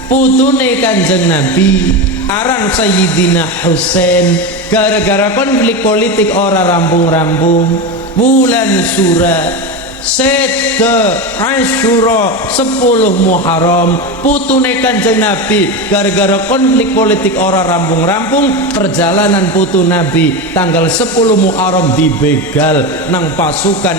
Putune Kanjeng Nabi aran Sayyidina Husain gara-gara konflik politik ora rampung-rampung. Bulan Surah Seda Asyura 10 Muharram putune Kanjeng Nabi gara-gara konflik politik ora rampung-rampung, perjalanan putu Nabi tanggal 10 Muharram dibegal nang pasukan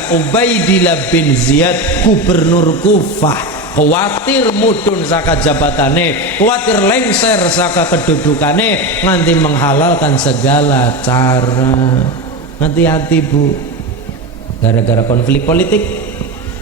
Ubaidillah bin Ziyad gubernur Kufah. Kuatir mudun saka jabatane, kuatir lengser saka kedudukane, nganti menghalalkan segala cara. Hati-hati Bu, gara-gara konflik politik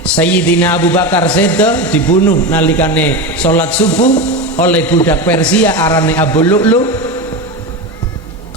Sayyidina Abu Bakar Seda dibunuh nalikane sholat subuh oleh budak Persia arane Abu Lu'lu.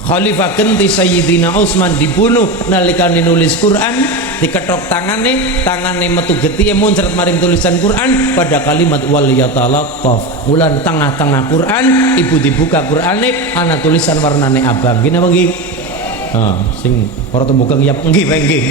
Khalifah genti Sayyidina Utsman dibunuh nalikane nulis Quran, diketok tangane metu getihe muncrat maring tulisan Quran pada kalimat wal yatalaqqaf. Wulan tengah-tengah Quran, ibu dibuka Qurane ana tulisan warnane abang. Gini apa nggih? Sing ora tembung ngiyap nggih nggih.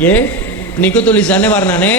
Nggih, niku tulisannya warnane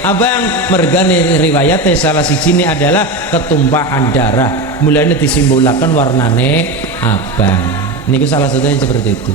abang. Mergane riwayatnya salah sijine adalah ketumpahan darah, mulanya disimbolakan warnane abang. Niku salah satunya seperti itu.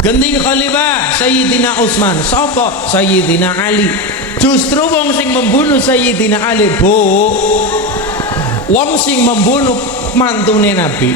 Genting Khalifah Sayyidina Utsman, sapa? Sayyidina Ali. Justru wong sing membunuh Sayyidina Ali, Bu, wong sing membunuh mantune Nabi,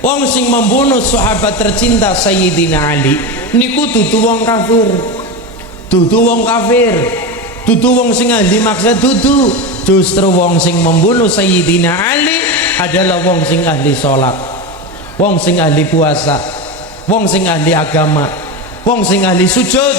wong sing membunuh sahabat tercinta Sayyidina Ali niku dudu wong kafir, dudu wong kafir, dudu wong sing ahli maksud, dudu. Justru wong sing membunuh Sayyidina Ali adalah wong sing ahli sholat, wong sing ahli puasa, wong sing ahli agama, wong sing ahli sujud.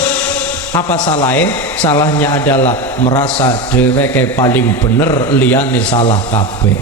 Apa salahnya? Salahnya adalah merasa dheweke paling bener, liyane salah kabeh.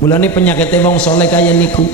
Mulane penyakitnya wong soleh kaya niku.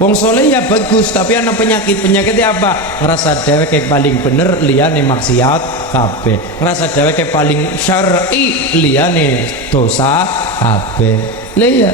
Wong soleh ya bagus, tapi ana penyakitnya apa? Ngerasa dheweke paling bener, liyane maksiat kabeh. Ngerasa dheweke paling syar'i, liyane dosa kabeh. Lha ya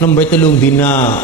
nembe 3 dina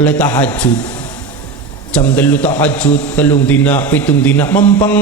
le tahajud, jam 3 tahajud, 3 dina, 7 dina mempeng,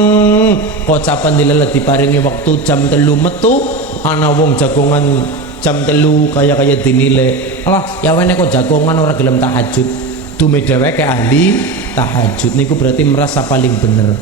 pocapan dilele diparingi waktu jam 3 metu, ana wong jagongan jam 3 kaya dinilai alah ya wene kok jagongan ora gelem tahajud dume dheweke ahli tahajud niku berarti merasa paling bener.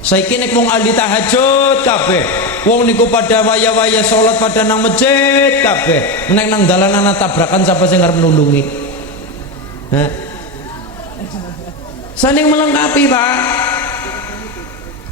Saiki nek wong ahli tahajud kabeh wong niku pada waya-waya salat pada nang masjid kabeh nek nang dalan ana tabrakan sapa sing arep nulungi saling melengkapi Pak.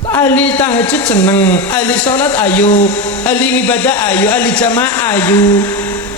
Ahli tahajud seneng, ahli sholat ayu, ahli ibadah ayu, ahli jamaah ayu.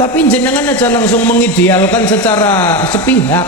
Tapi jenengan aja langsung mengidealkan secara sepihak.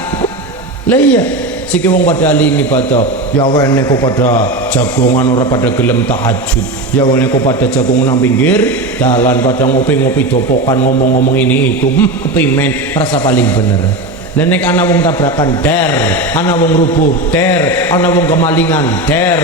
Lah iya, siki wong pada ahli ibadah, ya wene kok pada jagongan ora pada gelem tahajud. Ya wene kok pada jagongan nang pinggir dalan pada ngopi-ngopi dopokan ngomong-ngomong ini itu, kepimen rasa paling bener. Dan nek ana wong tabrakan der, ana wong rubuh der, ana wong kemalingan der,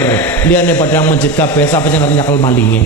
liyane padang masjid kabeh sapa sing arep nyakel malinge?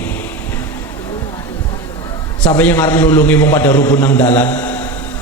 Sapa yang arep nulungi wong pada rubuh nang dalan?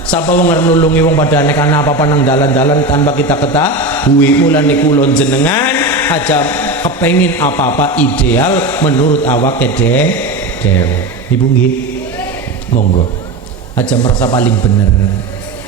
Sapa wong arep nulungi wong pada nek ana apa-apa nang dalan-dalan tanpa kita ketahui? Mulane kula jenengan aja kepengin apa-apa ideal menurut awake dhewe. Ibu nggih. Monggo. Aja merasa paling bener.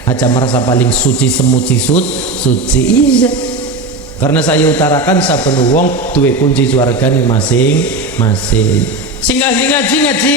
Aja merasa paling suci semuci suci iya. Karena saya utarakan saben wong duwe kunci swargane masing-masing. Sing ahli ngaji,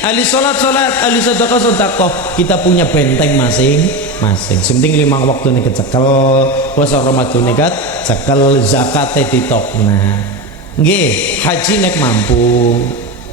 ahli salat, ahli sedekah, kita punya benteng masing-masing. Penting 5 waktu nih kecekel, puasa Ramadan nih cekel, zakate ditokna. Nggih, haji nek mampu.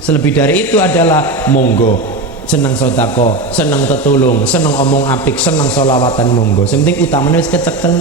Selebih dari itu adalah monggo. Senang sodako, senang tetulung, senang omong apik, senang solawatan monggo. Yang penting utamanya wis kecekel.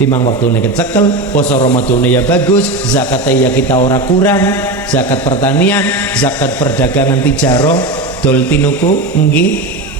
5 waktu ini kecekel, puasa Ramadan ya bagus, zakatnya ya kita ora kurang, zakat pertanian, zakat perdagangan tijaroh, dol tinuku, nggih,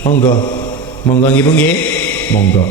monggo, monggo nggih bu nggih, monggo.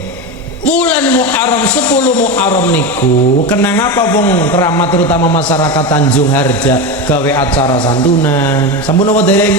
Bulan Muharram 10 Muharram niku kenang apa wong keramat terutama masyarakat Tanjung Harja gawe acara santunan. Sampun apa dereng?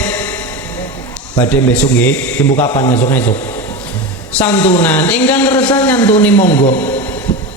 Badhe besok nggih, timbu kapan esuk-esuk. Santunan ingkang ngerasa nyantuni monggo.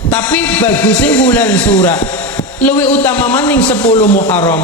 Tapi bagusnya bulan Syura luwih utama maning 10 Muharram.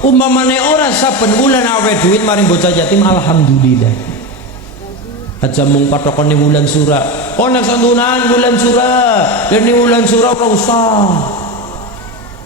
Umpamane ora saben bulan awe duit maring bocah yatim alhamdulillah. Aja mung patokane bulan Syura. Oh nek santunan bulan Syura, dene bulan Syura ora usah.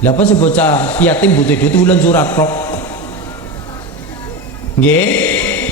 Lah apa sih bocah yatim butuh duit bulan Syura tok. Nggih.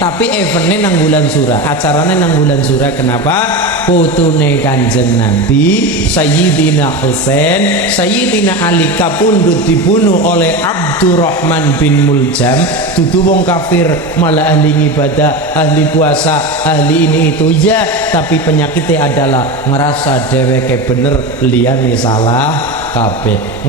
Tapi eventnya nang bulan Syura, acaranya nang bulan Syura. Kenapa? Putune Kanjeng Nabi Sayyidina Husain, Sayyidina Ali kapundhut dibunuh oleh Abdurrahman bin Muljam. Dudu wong kafir, malah ahli ibadah, ahli puasa, ahli ini itu ya. Tapi penyakitnya adalah ngerasa dheweke bener, liyane salah kabeh.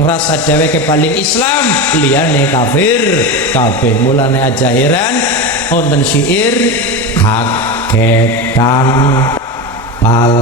Ngerasa dheweke paling Islam, liyane kafir kabeh. Mulane aja heran wonten syair hakekan pal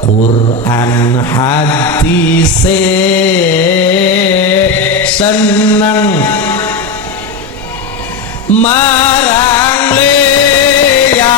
Quran hadise seneng marang liyane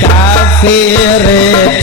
kafir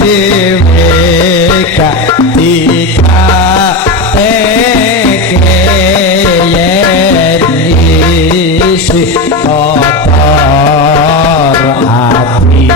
dhewe katika kotor hati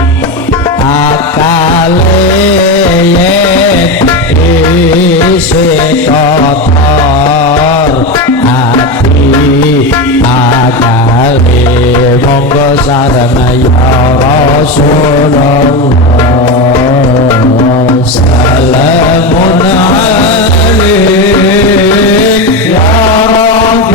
akale isi kotor hati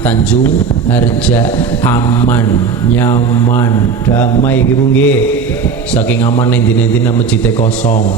Tanjung Harja, aman, nyaman, damai iki nggih. Saking aman dina-dina masjidnya kosong.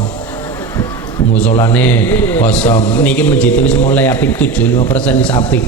Musolane kosong. Niki masjid wis mulai apik 75% wis apik.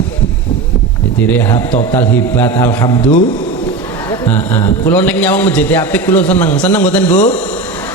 Jadi rehab total, hebat, alhamdulillah. Kula nek nyawang masjid apik kula seneng. Seneng mboten Bu?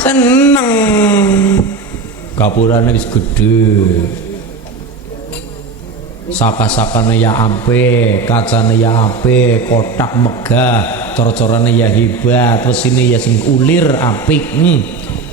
Seneng. Gapurane wis gedhe. Saka-sakane ya apik, kacane ya apik, kotak megah, cor-corane ya hebat, wesine ya sing ulir apik.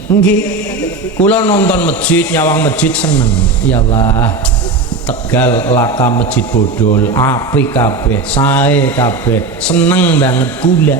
Nggih. Kula nonton masjid, nyawang masjid seneng. Ya Allah. Tegal Laka Masjid Bodol, apik kabeh, sae kabeh, seneng banget kula.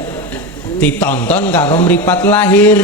Ditonton karo mripat lahir.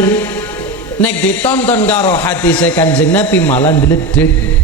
Nek ditonton karo hadis Kanjeng Nabi malah ndledeg.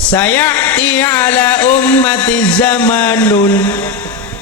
Sayati ala ummati zamanun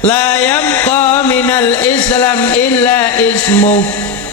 la yabqa minal islam illa ismu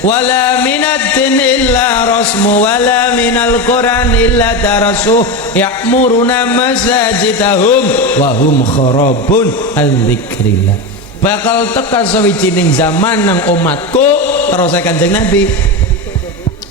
wala minad-din illa rasmu wala minal quran illa darasu ya'muruna masajidahum wa hum kharabun an dzikrillah. Bakal teka sawijining zaman nang umatku terus Kanjeng Nabi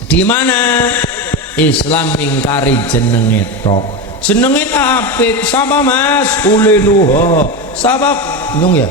di mana Islam mingkari jenenge tok. Jenenge apik, sapa Mas? Uleluha. Sapa nyung ya?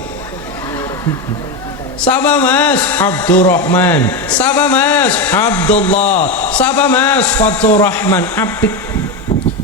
Sapa Mas? Abdurrahman. Sapa Mas? Abdullah. Sapa Mas? Faturrahman. Apik.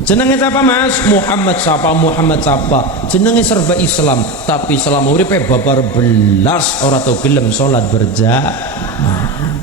Jenenge sapa Mas? Muhammad. Sapa Muhammad sapa? Jenenge serba Islam, tapi selama uripe babar belas ora tau gelem salat berjamaah.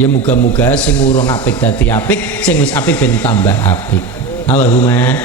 Ya muga-muga sing urung apik dadi apik, sing wis apik ben tambah apik. Allahumma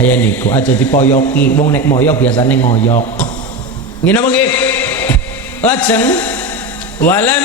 aya niku aja dipoyoki, wong nek moyok biasane ngoyok. Ngene apa nggih? Lajeng wala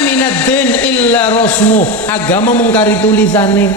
minad-din illa rasmu, agama mungkari tulisane.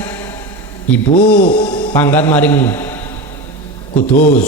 Ibu pangkat maring Kudus,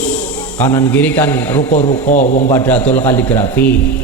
kanan kiri kan ruko-ruko wong pada adol kaligrafi.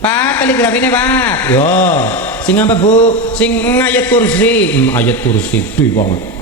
Pak, kaligrafine Pak. Yo, sing apa Bu? Sing ayat kursi. Ayat kursi duh banget.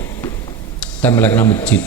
Tempelna masjid,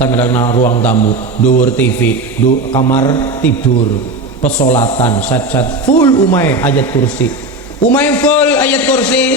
tempelna ruang tamu, dhuwur TV, kamar tidur, pesolatan, set-set full umay ayat kursi. Umay full ayat kursi.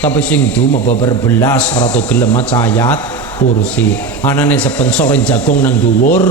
Tapi sing du mababar belas ora tau gelem maca ayat kursi. Anane sepensore jagung nang dhuwur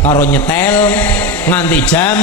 karo nyetel nganti jam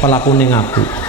pelakune ngaku.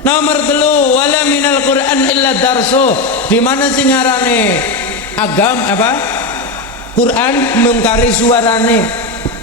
Nomor 3, wala minal Quran illa darso. Di mana sing ngarane agam apa? Quran mungkari suarane,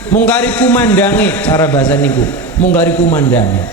mungkari kumandange, cara bahasa niku. Mungkari kumandange.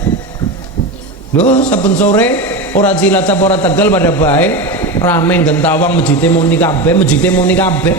Lho, saben sore ora Cilacap ora Tegal pada bae, rame gentawang masjide muni kabeh, masjide muni kabeh.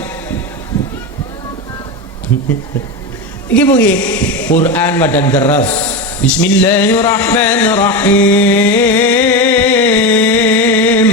Iki nggih, Quran badan deres. Bismillahirrahmanirrahim.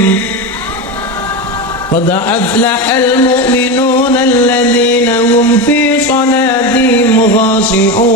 Qad aflahal mu'minuna alladzina hum fi salatihim khashi'un.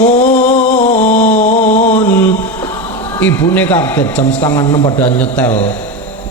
Ibune kaget jam 5:30 pada nyetel.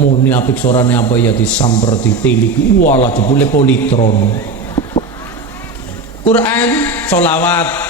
Muni apik suarane apa ya disamper ditilik. Walah jebule politron. Quran sholawat.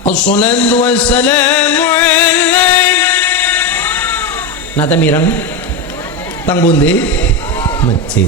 Assalatu wassalamu alaik. Nate mireng tang pundi? Masjid.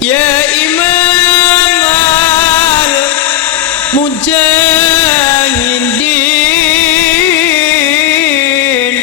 Ya Imam al-Mujahidin,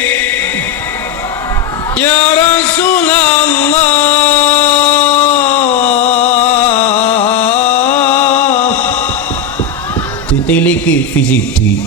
ya Rasulullah, ditiliki VCD.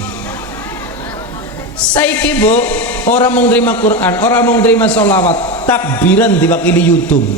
Saiki Bu, orang mau terima Quran, orang mau terima sholawat, takbiran diwakili YouTube.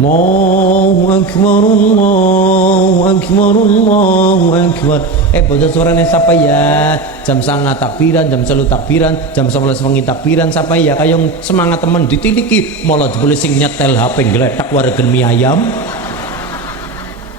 Allahu Akbar, Allahu Akbar, Allahu Akbar. Bocah suarane siapa ya? Jam 09.00 takbiran, jam 10 takbiran, jam 11 wengi takbiran, siapa ya? Kayong semangat temen ditiliki, malah jebule sing nyetel HP gletak waregen mie ayam.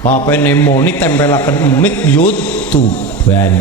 HP nemoni tempelaken mic YouTube-an.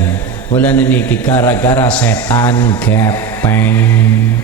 Mulane niki gara-gara setan gepeng.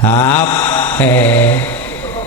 HP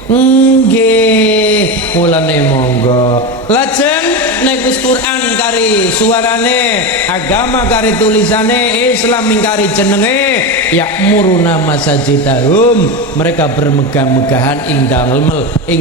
Nggih, mulane monggo. Lajeng nek wis Quran kari suarane, agama kari tulisane, Islam kari jenenge, ya'muruna masajidahum, mereka bermegah-megahan ing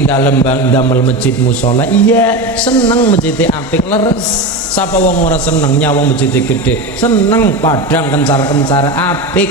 dalem damel masjid musala. Iya, seneng masjid apik leres. Sapa wong ora seneng nyawang masjid gede? Seneng padang kencar-kencar apik.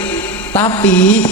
Tapi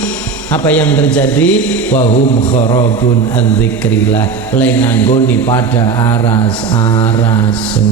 apa yang terjadi? Wahum kharabun an dzikrillah, lenganggoni pada aras-aras.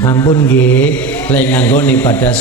Ampun nggih, lenganggoni pada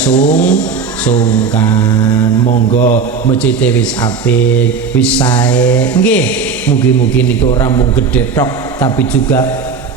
sungkan. Monggo masjid wis apik, wis sae. Nggih, mugi-mugi niku ora mung gedhe tok, tapi juga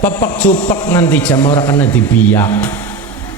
pepek cupek nganti jam ora kena dibiyak.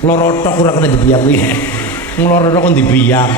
Loro tok ora kena dibiyak kuwi. Ngloro tok kon dibiyak.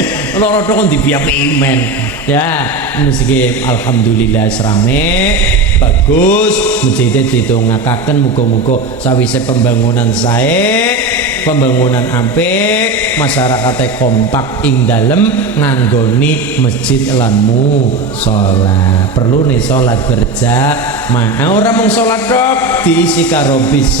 Loro tok dibiyak imen ya. Musik alhamdulillah serame bagus, masjid ditungakaken muga-muga sawise pembangunan sae, pembangunan apik, masyarakate kompak ing dalem nganggoni masjid lan musala. Perlu nih salat berjamaah, ora mung salat tok, diisi karo bis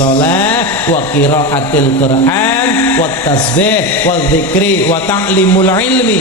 shalah wa qiraatil Quran wa tasbih wa dzikri wa ta'limul ilmi.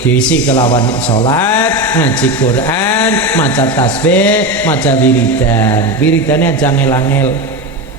Diisi kelawan salat, ngaji Quran, maca tasbih, maca wiridan. Wiridane aja angel-angel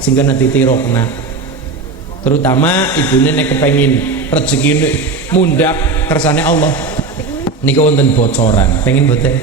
sing kena ditirokna. Terutama ibune nek kepengin rezekine mundhak kersane Allah niku wonten bocoran. Pengen mboten?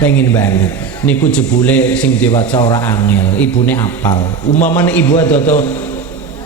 Pengen banget. Niku jebule sing diwaca ora angel, ibune apal. Umpamane ibu ado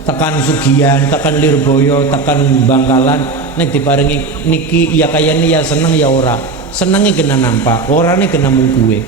tekan Sugihan, tekan Lirboyo, tekan Bangkalan, nek diparingi niki ya kayane ya seneng ya ora. Senenge kena nampak, orane kena mung kuwe.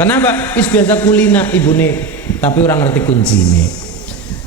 Kenapa? Wis biasa kulina ibune, tapi orang ngerti kuncine.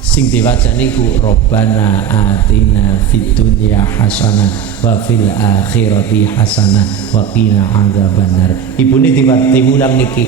Sing diwaca niku Robbana atina fid dunya hasanah wa fil akhirati hasanah wa qina adzabannar. Ibune timulang niki.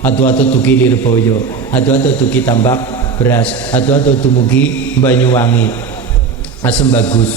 Adu-adu dugi Lirboyo, adu-adu dugi Tambak Beras, adu-adu dumugi Banyuwangi asem bagus,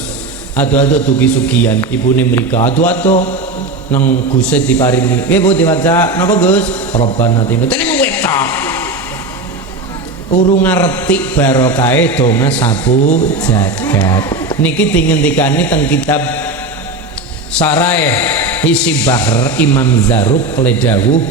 adu-adu dugi Sugihan, ibune mrika adu-adu nang Guset diparingi. Bu diwaca napa Gus? Robbana atina. Tene mung wetok. Urung ngerti barokahe donga sabu jagat. Niki dingendikani teng kitab Saraih Hisib Bahr Imam Zarruq Ledawuh.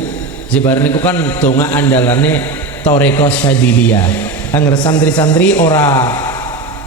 Jebar niku kan donga andalane Toreko Syadiliyah. Angger santri-santri ora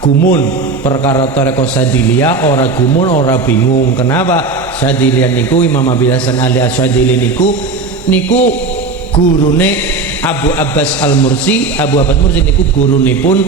gumun perkara Toreko Syadiliyah, ora gumun, ora bingung. Kenapa? Syadiliyah niku Imam Abil Hasan Ali Asyadili niku gurune Abu Abbas Al-Mursi. Abu Abbas Mursi niku gurunipun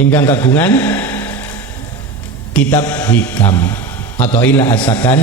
ingkang kagungan kitab Hikam atau Ila Asakan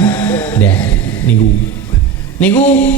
dari niku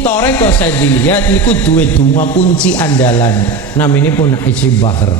Toreko Syadiliyah niku duwe donga kunci andalan naminipun Hisib Bahr.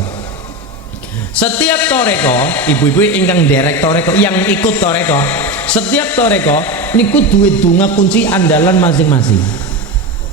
Setiap toreko, ibu-ibu ingkang derek toreko, yang ikut toreko, setiap toreko niku duwe donga kunci andalan masing-masing.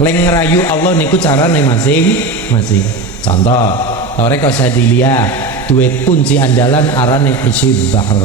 Leng ngerayu Allah niku carane masing-masing. Contoh, toreko Syadiliyah duwe kunci andalan arane Hisib Bahr.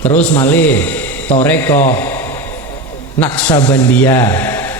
Terus malih toreko Naksabandiyah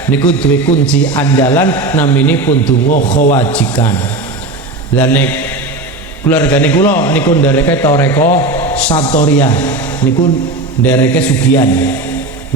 niku duwe kunci andalan naminipun donga Khawajikan. Lah nek keluargane kula niku ndereke toreko Satoriyah niku ndereke Sugihan.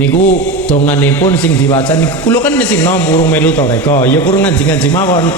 Niku donganipun sing diwaca niku kula kan sing nom urung melu toreko ya kurang ngaji-ngaji mawon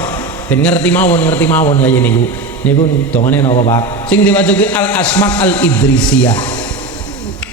ben ngerti mawon kaya niku dongane napa Pak sing diwaca ki Al Asma' Al Idrisiyah,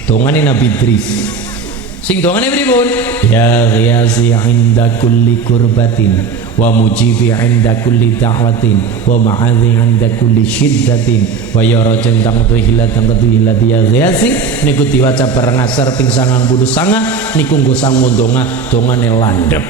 dongane Nabi Idris. Sing dongane pripun? Ya ghiyasi 'inda kulli kurbatin wa mujibi 'inda kulli da'watin wa ma'adhi 'inda kulli syiddatin wa ya rajul tangtu hilatan ya ghiyasi niku diwaca bareng asar ping 99 niku nggo sangu dongane landhep.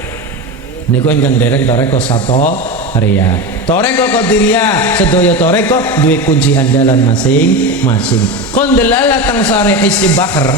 Niku ingkang derek toreko Satoriyah. Toreko Qadiriyah sedaya toreko duwe kunci andalan masing-masing. Kon delala teng Sharih Hisib Bahr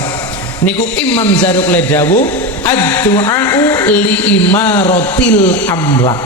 niku Imam Zarruq Ledawuh ad-du'a'u li imaratil amlak.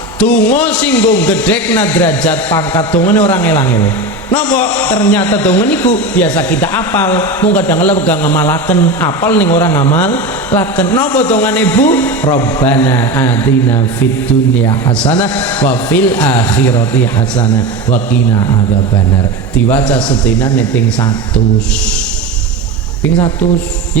Donga sing nggo gedhekna derajat pangkat dongane ora ngel-angel. Napa ternyata donga niku biasa kita apal, mung kadang-kadang gak ngamalaken, apal ning ora ngamalaken. Napa dongane Bu? Rabbana atina fid dunya hasanah wa fil akhirati hasanah wa qina adzabannar. Diwaca sedinane ping 100. Ping 100.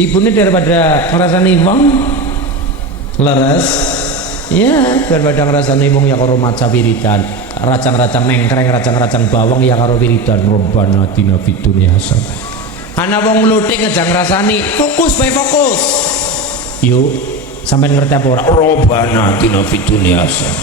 Ibune daripada ngrasani wong leres, ya daripada ngrasani wong ya karo maca wiridan. Racang-racang nengkreng, racang-racang bawang ya karo wiridan. Rabbana atina fid dunya hasanah. Ana wong ngluthik ngejang rasani, fokus bae fokus. Yuk, sampean ngerti apa ora? Rabbana atina fid dunya hasanah.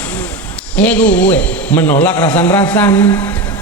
Kuwe menolak rasan-rasan.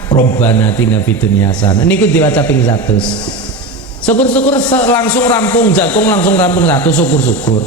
Rabbana atina fid dunya hasanah. Niku diwaca ping 100. Syukur-syukur langsung rampung, jagung langsung rampung 1, syukur-syukur.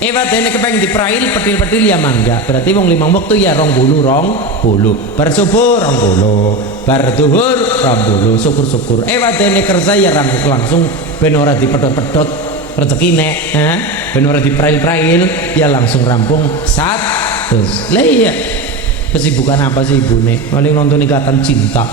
Wadene kepeng diprail petil-petil ya mangga. Berarti wong 5 wektu ya 20 bar subuh 20, bar zuhur 20, syukur-syukur. Wadene kerja ya langsung ben ora dipedhot-pedhot rezekine, ben ora diprail-prail ya langsung rampung 100. Lah iya. Kesibukan apa sih ibune? Paling nonton Ikatan Cinta.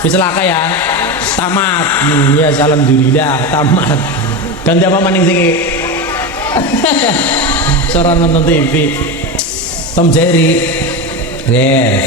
Bisa laka ya. Tamat. Ya alhamdulillah tamat. Ganti apa maning sing seorang nonton TV Tom Jerry. Yes,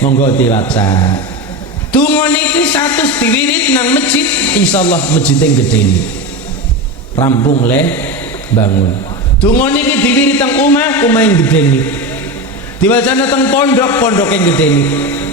monggo diwaca. Donga niki 100 diwirit nang masjid, insyaallah masjid yang gede ini rampung le bangun. Donga niki diwirit teng omah yang gede ini. Diwacana teng pondok yang gede ini.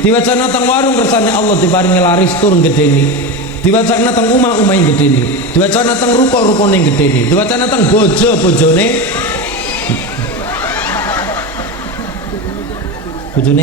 Diwacana teng warung kersane Allah diparingi laris turun gede ini. Diwacana teng omah yang gede ini. Diwacana teng ruko yang gede ini. Diwacana teng bojone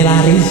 laris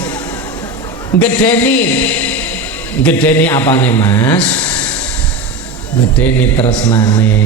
gede nih apa nih Mas? Gede nih tresnane,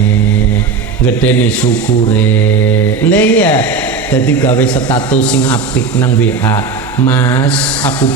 gede nih syukure. Lah iya dadi gawe status sing apik nang WA. Mas, aku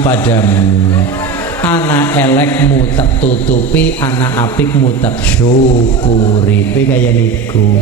padamu. Anak elekmu tak tutupi, anak apikmu tak syukuri. Kowe kaya niku.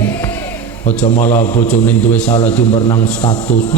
Aja malah bojone duwe salah diumbar nang status,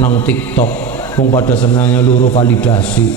nang TikTok. Wong pada senangnya luru validasi.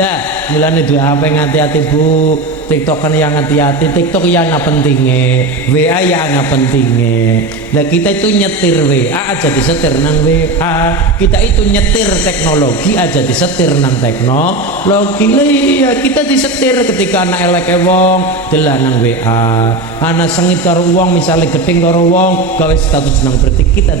Mulane duwe HP ngati-ati Bu. TikTok kan yang hati-hati, TikTok ya nggak pentingnya, WA ya nggak pentingnya. Nah kita itu nyetir WA aja disetir nang WA, kita itu nyetir teknologi aja disetir nang teknologi. Iya kita disetir ketika anak elek wong delah nang WA, anak sengit karo wong misalnya gedeng karo wong gawe status nang berarti kita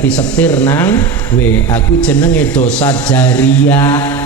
disetir nang WA. Aku jenenge dosa jariah.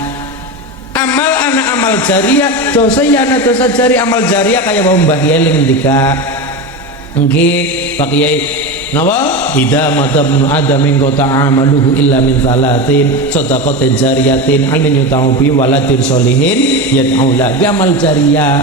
Amal jariah, dosa ya ana dosa jariah, amal jariah kaya wong Mbah Kiai ngendika. Nggih, Pak Kiai. Napa? Idza madabnu adamin qata amaluhu illa min salatin shadaqatin jariyatin ilmin yuta'u bi waladin sholihin yad'u la. Amal jariah,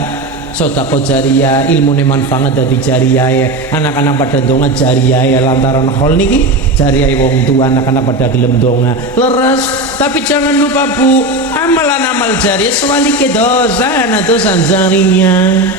sedekah jariah, ilmune manfaat dadi jariah ya. Anak-anak pada donga jariah ya lantaran hal niki jariah wong tua, anak-anak pada gelem donga leres. Tapi jangan lupa Bu, amalan-amal jariah sewalike dosa ana dosa jariah.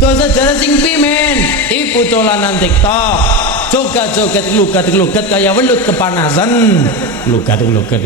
Dosa jariah sing pimen ibu dolanan TikTok, joget-joget lugat-lugat kaya welut kepanasan, lugat-lugat.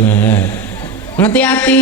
Hati-hati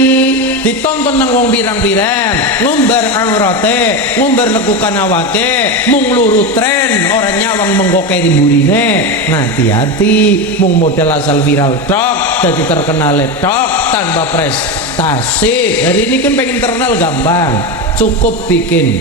ditonton nang wong pirang-pirang ngumbar aurate, ngumbar lekukan awake, mung luru tren orang nyawang mengkoke riburine. Hati-hati mung model asal viral tok jadi terkenal tok tanpa prestasi. Hari ini kan pengen terkenal gampang, cukup bikin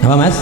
apa Mas?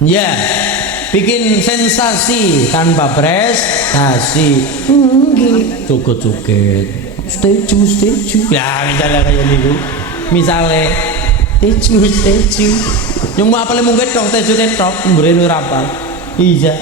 Ya bikin sensasi tanpa prestasi. Joget-joget setuju ya misalnya kayak gitu, misalnya setuju yang mau apa mungkin dong setuju tok beri rapal iya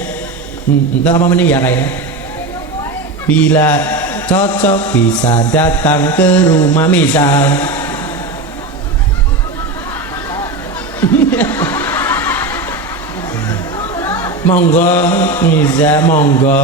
entah apa meneh ya kayak bila cocok bisa datang ke rumah misal. Monggo Miza monggo.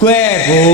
Gue Bu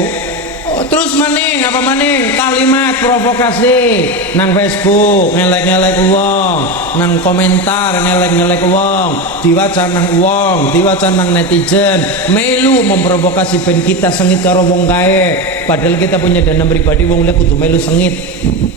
Terus maning apa maning kalimat provokasi nang Facebook ngelek-ngelek wong, nang komentar ngelek-ngelek wong, diwaca nang wong, diwaca nang netizen, melu memprovokasi ben kita sengit karo wong kae. Padahal kita punya dana pribadi, wong liya kudu melu sengit.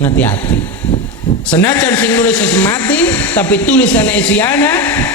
Hati-hati. Senajan sing nulis wis mati, tapi tulisannya isiana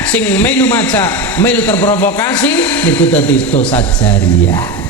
sing melu maca, melu terprovokasi niku dadi dosa jariyah.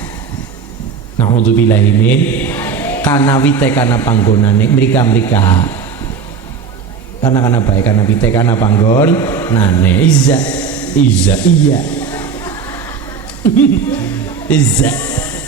Na'udzubillahi min kana wite kana panggonane mrika-mrika. Kana bae kana wite kana panggonane. Iza iya. Iza.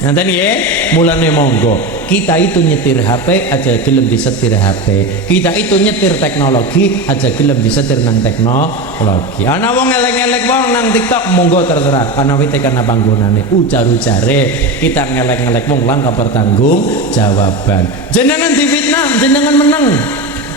Nanti ya, mulane monggo kita itu nyetir HP aja gelem disetir HP, kita itu nyetir teknologi aja gelem disetir nang teknologi. Ana wong ngelek-ngelek wong nang TikTok monggo terserah, ana wite kana panggonane ujar-ujare kita ngelek-ngelek wong langka bertanggung jawaban. Jenengan difitnah jenengan menang,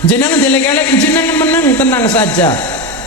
jenengan dilek-elek jenengan menang, tenang saja.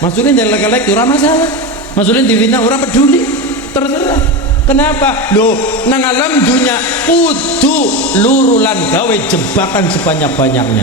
Maksudnya dilek-elek ora masalah, maksudnya difitnah ora peduli, terserah. Kenapa? Loh, nang alam dunia kudu lurulan gawe jebakan sebanyak-banyaknya.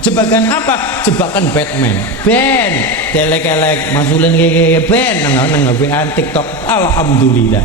Jebakan apa? Jebakan Batman. Ben, telek-elek, masulin kayak ben nang WA TikTok. Alhamdulillah.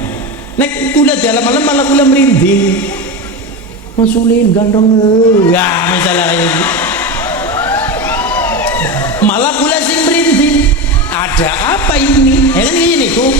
Nek kula dalam malam malah kula merinding. Masulin gandong. Ya, masalah kayak gitu. Malah kula sing merinding. Ada apa ini? Ya kan gini kok.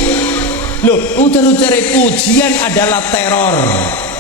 Loh, ujar-ujar pujian adalah teror.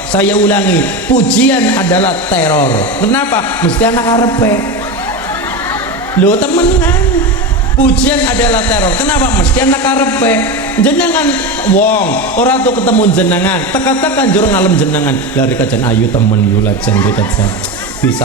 Saya ulangi, pujian adalah teror. Kenapa? Mesti anak arepe. Loh, temenan. Pujian adalah teror. Kenapa? Mesti anak arepe. Jenengan wong, orang tuh ketemu jenengan, teka-teka jur ngalem jenengan. Lari kajan ayu temen yula jan kajan. Bisa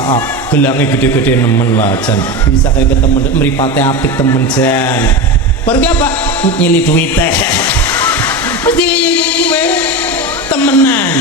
gelangnya gede-gede nemen lah jan. Bisa kayak ketemu meripate apik temen jan. Pergi apa? Nyili duite. Mesti kayak gue temenan.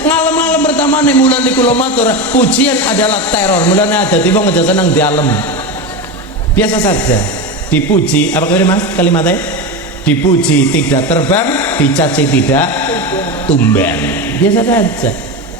Ngalem-ngalem pertama nih bulan di kulo matur pujian adalah teror. Mulanya ada tiba ngejasa nang di alam. Biasa saja dipuji apa kira mas kalimatnya? Dipuji tidak terbang, dicaci tidak tumbang. Biasa saja.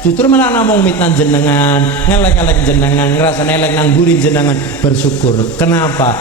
Justru malah namung mitan jenengan, ngelek-ngelek jenengan, ngerasa nelek nang guri jenengan, bersyukur. Kenapa?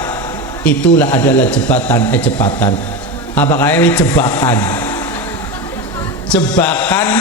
Itulah adalah jebatan. Apakah ini jebakan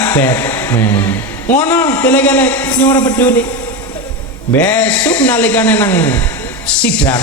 Batman ngono gelek-gelek nyora peduli besok nalikane nang sidang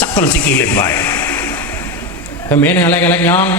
cekel sikile bae kemen gelek-gelek nyong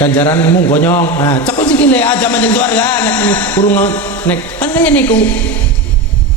ganjaran munggo nyong cekel sikile aja manjing keluarga nek kurung nek kan kaya niku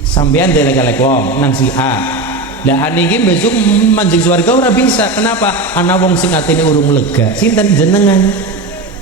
sampean gelek-gelek wong nang si A. Lah aniki besok manjing swarga ora bisa. Kenapa? Ana wong sing atine urung lega. Sinten jenengan?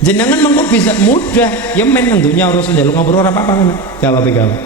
Jenengan mengko bisa mudah. Ya men nang dunya ora usah njaluk ngapura ora apa-apa ngono. Gawe.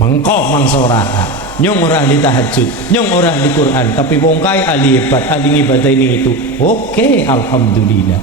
Mengko mangsa ora. Nyong ora ahli tahajud, nyong ora ahli Quran, tapi wong kae ahli hebat, ahli ibadah ini itu. Oke, alhamdulillah.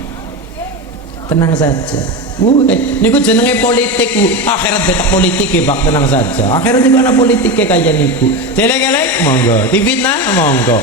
Tenang saja. Niku jenenge politik, akhirat betak politik ya bak, tenang saja. Akhirat niku ana politike kaya niku. Delek-elek monggo, difitnah monggo.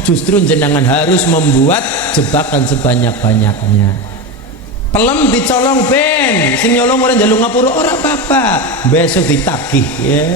Justru jenengan harus membuat jebakan sebanyak-banyaknya. Pelem dicolong ben, sing nyolong ora njaluk ngapura ora apa-apa. Besok ditagih. Ya.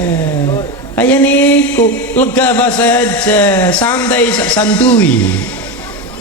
Kaya niku, lega saja, santai santuy.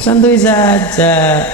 Santuy saja.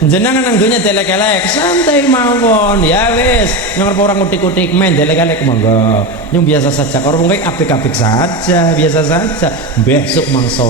Jenengan nang donya delek-elek santai mawon ya wis nang orang utik-utik main delek-elek monggo yang biasa saja karo wong apik-apik saja biasa saja besok mangsa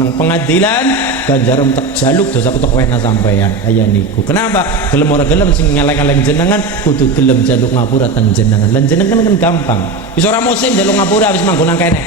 nang pengadilan ganjaran tak jaluk dosa kutuk wehna sampeyan kaya niku kenapa gelem ora gelem sing ngelek-elek jenengan kudu gelem jaluk ngapura teng jenengan lan jenengan kan gampang wis ora musim jaluk ngapura wis manggon nang kene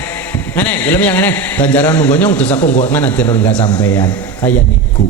ngene gelem yang ngene ganjaran monggo nyong dosaku nggo ngana direngga sampeyan kaya niku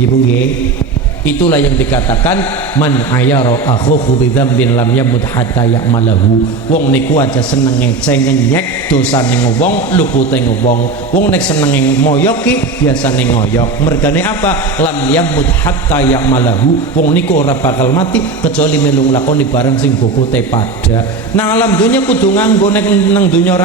ibu nggih. Itulah yang dikatakan man ayaro akhuhu bidzambin lam yamut hatta ya'malahu. Wong niku aja seneng ngeceng-nyek dosane wong, lupute wong. Wong nek seneng moyoki biasane ngoyok. Mergane apa? Lam yamut hatta ya'malahu. Wong niku ora bakal mati kecuali melu nglakoni barang sing bobote pada. Nang alam dunya kudu nganggo, nek nang dunya ora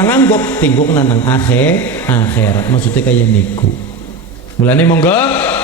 nganggo tinggukna nang akhirat. Maksudnya kaya niku. Mulane monggo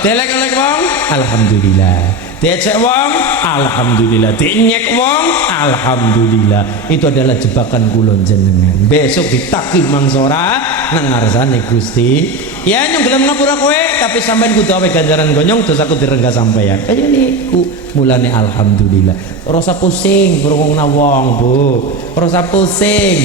delek-elek wong alhamdulillah. diajak wong alhamdulillah, dinyek wong alhamdulillah. Itu adalah jebakan kulon jenengan. Besok ditagih mangsora nang ngarsane Gusti. Ya nyong gelem ngapura kowe tapi sampean kudu awe ganjaran gonyong dosaku direnggah sampean. Kaya niku mulane alhamdulillah. Ora usah pusing ngrungokna wong, Bu. Ora usah pusing.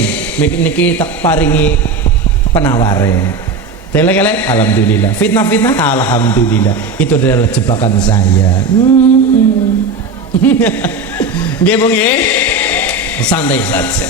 Niki tak paringi penaware. Telek-telek alhamdulillah. Fitnah-fitnah alhamdulillah. Itu adalah jebakan saya. Nggih, Bu nggih. Santai saja.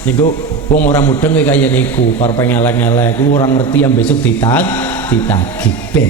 Niku wong ora mudeng kaya niku, karep ngelek-ngelek, ora ngerti yang besok ditagih ben.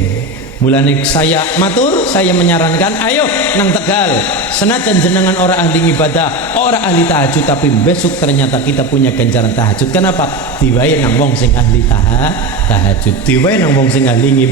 Mulane saya matur, saya menyarankan ayo nang Tegal. Senajan jenengan ora ahli ibadah, ora ahli tahajud, tapi besok ternyata kita punya ganjaran tahajud. Kenapa? Diwae nang wong sing ahli tahajud. Diwae nang wong sing ahli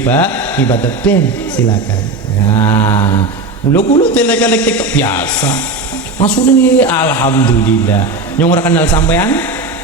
ibadah ben silakan. Nah, mulo-mulo telek-telek TikTok biasa. Maksudnya alhamdulillah. Nyong ora kenal sampean,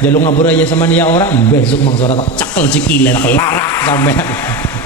jaluk ngabur aja sama dia orang, besok mangsora tak cekel cikile tak larak sampean.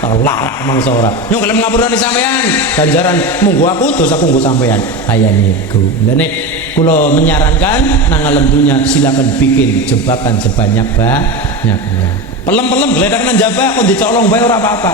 Larak mangsa ora. Nyong gelem ngapurani sampean. Ganjaran munggo aku dosa aku nggo sampean. Kaya niku. Lah nek kula menyarankan nang alam dunya silakan bikin jebakan sebanyak-banyaknya. Pelem-pelem gledak nang jaba kok dicolong bae ora apa-apa.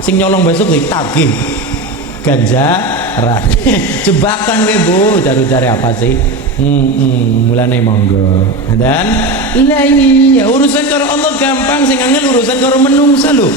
Sing nyolong besok ditagih ganjaran. Jebakan we Bu, cari apa sih? Mulane monggo. Dan iya urusan karo Allah gampang, sing angel urusan karo menungsa lho.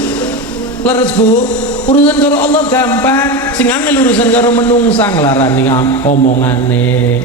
Leres Bu, urusan karo Allah gampang, sing angel urusan karo menungsa nglarani omongane,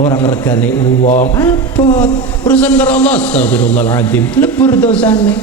orang regane wong abot. Urusan karo Allah astagfirullahaladzim, lebur dosane.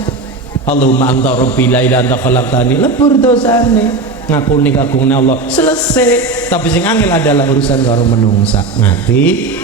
Allahumma anta rabbi la ilaha anta khalaqtani, lebur dosane. Ngakuni kagungane Allah selesai. Tapi sing angel adalah urusan karo menungsa. Ngati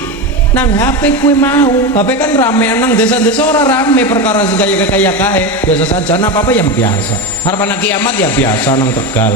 nang HP kue mau, HP kan rame nang desa-desa ora rame perkara sing kaya kae. Biasa saja, apa-apa yang biasa. Harapan kiamat ya biasa nang Tegal.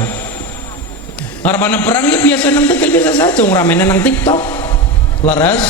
Harapan perang ya biasa nang Tegal biasa saja. Rame nang TikTok. Leres.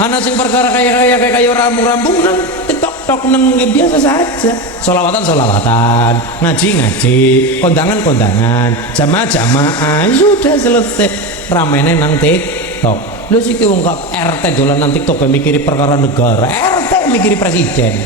Ana sing perkara kaya rambung-rambung nang TikTok nang biasa saja. Solawatan, ngaji, kondangan, jamaah, sudah selesai. Ramene nang TikTok. Lu sih wong kok RT dolanan TikTok mikiri perkara negara, RT mikiri presiden.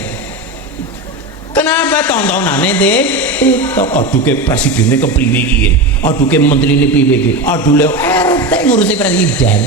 Kenapa tontonannya TikTok? Aduh ke presidennya kepriwe iki. Aduh ke menterine piye iki. Aduh le RT ngurusi presiden.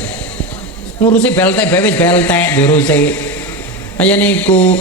Ngurusi BLT wis BLT diurusi. Aya niku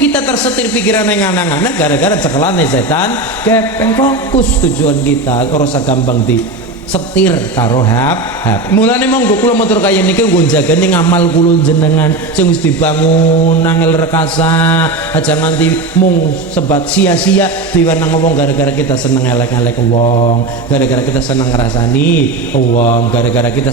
kita tersetir pikiran yang anak-anak gara-gara cekelane setan, kepeng fokus tujuan kita, ora usah gampang di setir karo hap. Mulane monggo kula matur kaya niki nggo jagani ngamal kula jenengan sing wis dibangun angel rekasa, aja nganti mung sebat sia-sia diwenang wong gara-gara kita seneng elek-elek wong, gara-gara kita seneng ngrasani wong, gara-gara kita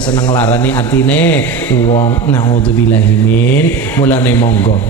seneng nglarani atine wong. Naudzubillahi min. Mulane monggo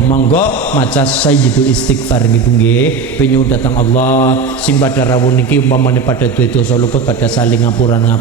maca sayyidul istighfar gitu nggih, penyu datang Allah sing pada rawuh niki umpamane pada duwe dosa luput pada saling ngapuranan.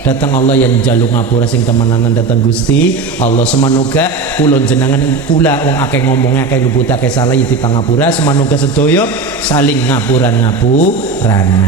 Datang Allah yang jaluk ngapura sing temenanan datang Gusti Allah semanuga kulon jenengan kula wong akeh ngomongnya akeh luput akeh salah yiti pangapura semanuga sedaya saling ngapuranan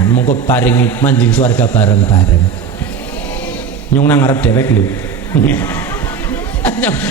monggo paringi manjing swarga bareng-bareng. Nyong nang ngarep dhewek lho.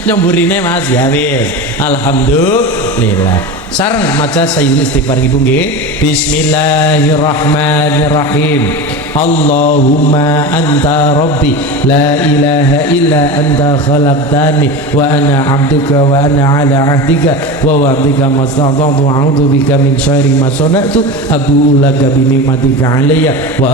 Nyomburine Mas ya wis. Alhamdulillah. Sareng maca sayyidul istighfar ibu nggih. Bismillahirrahmanirrahim. Allahumma anta rabbi la ilaha illa anta khalaqtani wa ana abduka wa ana ala ahdika wa wa'dika mastata'tu a'udzu bika min syarri ma sana'tu abu'u laka bi ni'matika alayya wa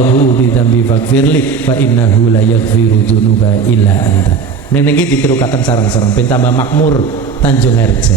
abu'u bi dhanbi faghfirli fa innahu la yaghfiru dzunuba illa anta. Niki diterukaken sareng-sareng ben tambah makmur Tanjung Harja.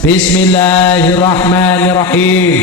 Bismillahirrahmanirrahim.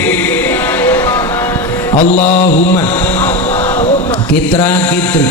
Allahumma kitra kitri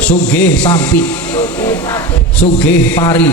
sugih sapi sugih pari.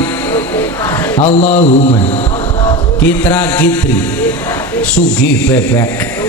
Allahumma kitra kitri sugih bebek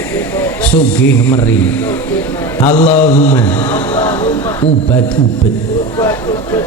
sugih meri. Allahumma ubat-ubat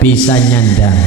bisa nyandang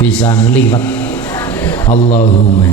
bisa ngliwet. Allahumma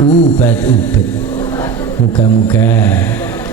ubat-ubat muga-muga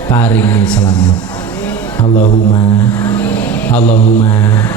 paringi selamat. Allahumma Allahumma.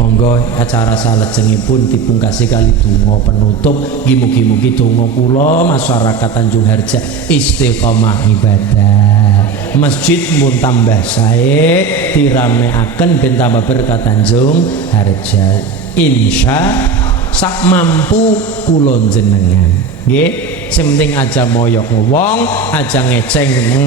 Monggo acara salajengipun dipungkasi kali donga penutup. Mugi-mugi donga kula masyarakat Tanjung Harja istiqomah ibadah. Masjid mun tambah sae dirameaken ben tambah berkah Tanjung Harja. Insya sak mampu kula jenengan. Nggih, sing penting aja moyok wong, aja ngeceng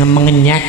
mengenyek.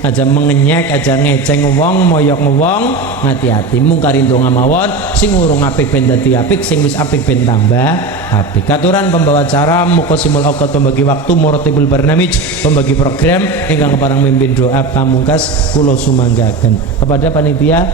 Aja mengenyek, aja ngeceng wong, moyok wong, hati-hati mungkarin donga mawon, sing urung apik ben dadi apik, sing wis apik ben tambah apik. Katuran pembawa acara Muqasimul Awqat, pembagi waktu, Muratibul Barnamij, pembagi program ingkang kepareng mimpin doa pamungkas kula sumanggaken kepada panitia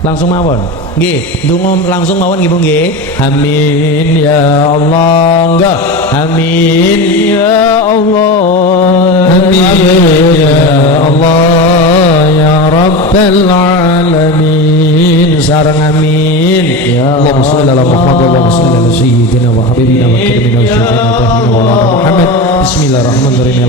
langsung mawon nggih, donga langsung mawon nggih Bu nggih. Amin ya Allah. Enggak. Amin ya Allah. Amin ya Allah ya Rabbal alamin. Sareng amin ya Allah. Allahumma shalli ala sayyidina wa habibina wa karimina wa syafiina wa Muhammad. Bismillahirrahmanirrahim.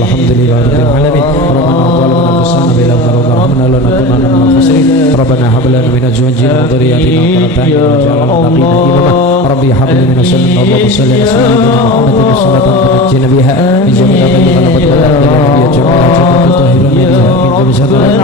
Alhamdulillahirabbil alamin. Rabbana wa ta'ala bila rahmana lana kunna minal khasirin. Rabbana hab lana min azwajina wa dhurriyyatina qurrata a'yun waj'alna lil muttaqina imama. Rabbi hab lana min as-salih Allahumma shalli ala sayyidina Muhammadin salatan tunajjina biha min jami'i ma qad qadara ya jami'a tahirun min jami'i syarrin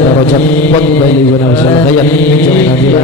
darajat wa baligana wa sallallahu min jami'i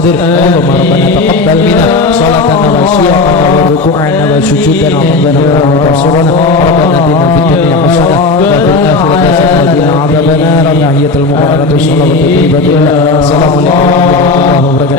qadir. Allahumma rabbana taqabbal minna salatana wa siyamana wa ruku'ana wa sujudana wa rabbana wa tafsirana rabbana atina fid dunya hasanah wa fil akhirati hasanah wa qina adzabannar. Tahiyatul mubarakatuh salawatu tayyibatullah. Assalamualaikum warahmatullahi wabarakatuh.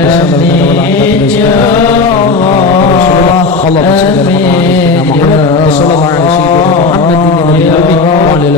Allahumma shalli ala sayyidina Muhammad sallallahu alaihi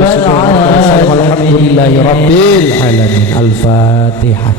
wasallam. Alhamdulillahi rabbil alamin. Al-Fatihah.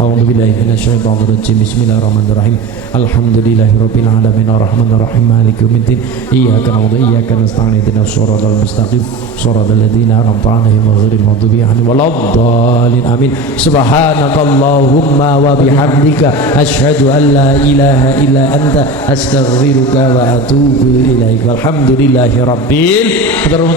A'udzu billahi minasyaitonir rajim. Bismillahirrahmanirrahim. Alhamdulillahirabbil alamin arrahmanir rahim maliki yaumiddin. Iyyaka na'budu wa iyyaka nasta'in ihdinas siratal mustaqim siratal ladzina an'amta 'alaihim ghairil maghdubi 'alaihim waladdallin. Amin. Subhanakallahumma wa bihamdika asyhadu an la ilaha illa anta astaghfiruka wa atubu ilaik. Alhamdulillahirabbil alamin.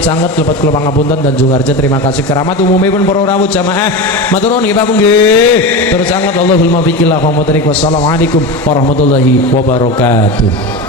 Sangat lepat kula pangapunten Tanjung Harja. Terima kasih keramat umumipun para rawuh jamaah. Matur nuwun nggih Pak nggih. Terus sangat Allahul muwaffiq ila aqwamit thoriq. Wassalamualaikum warahmatullahi wabarakatuh.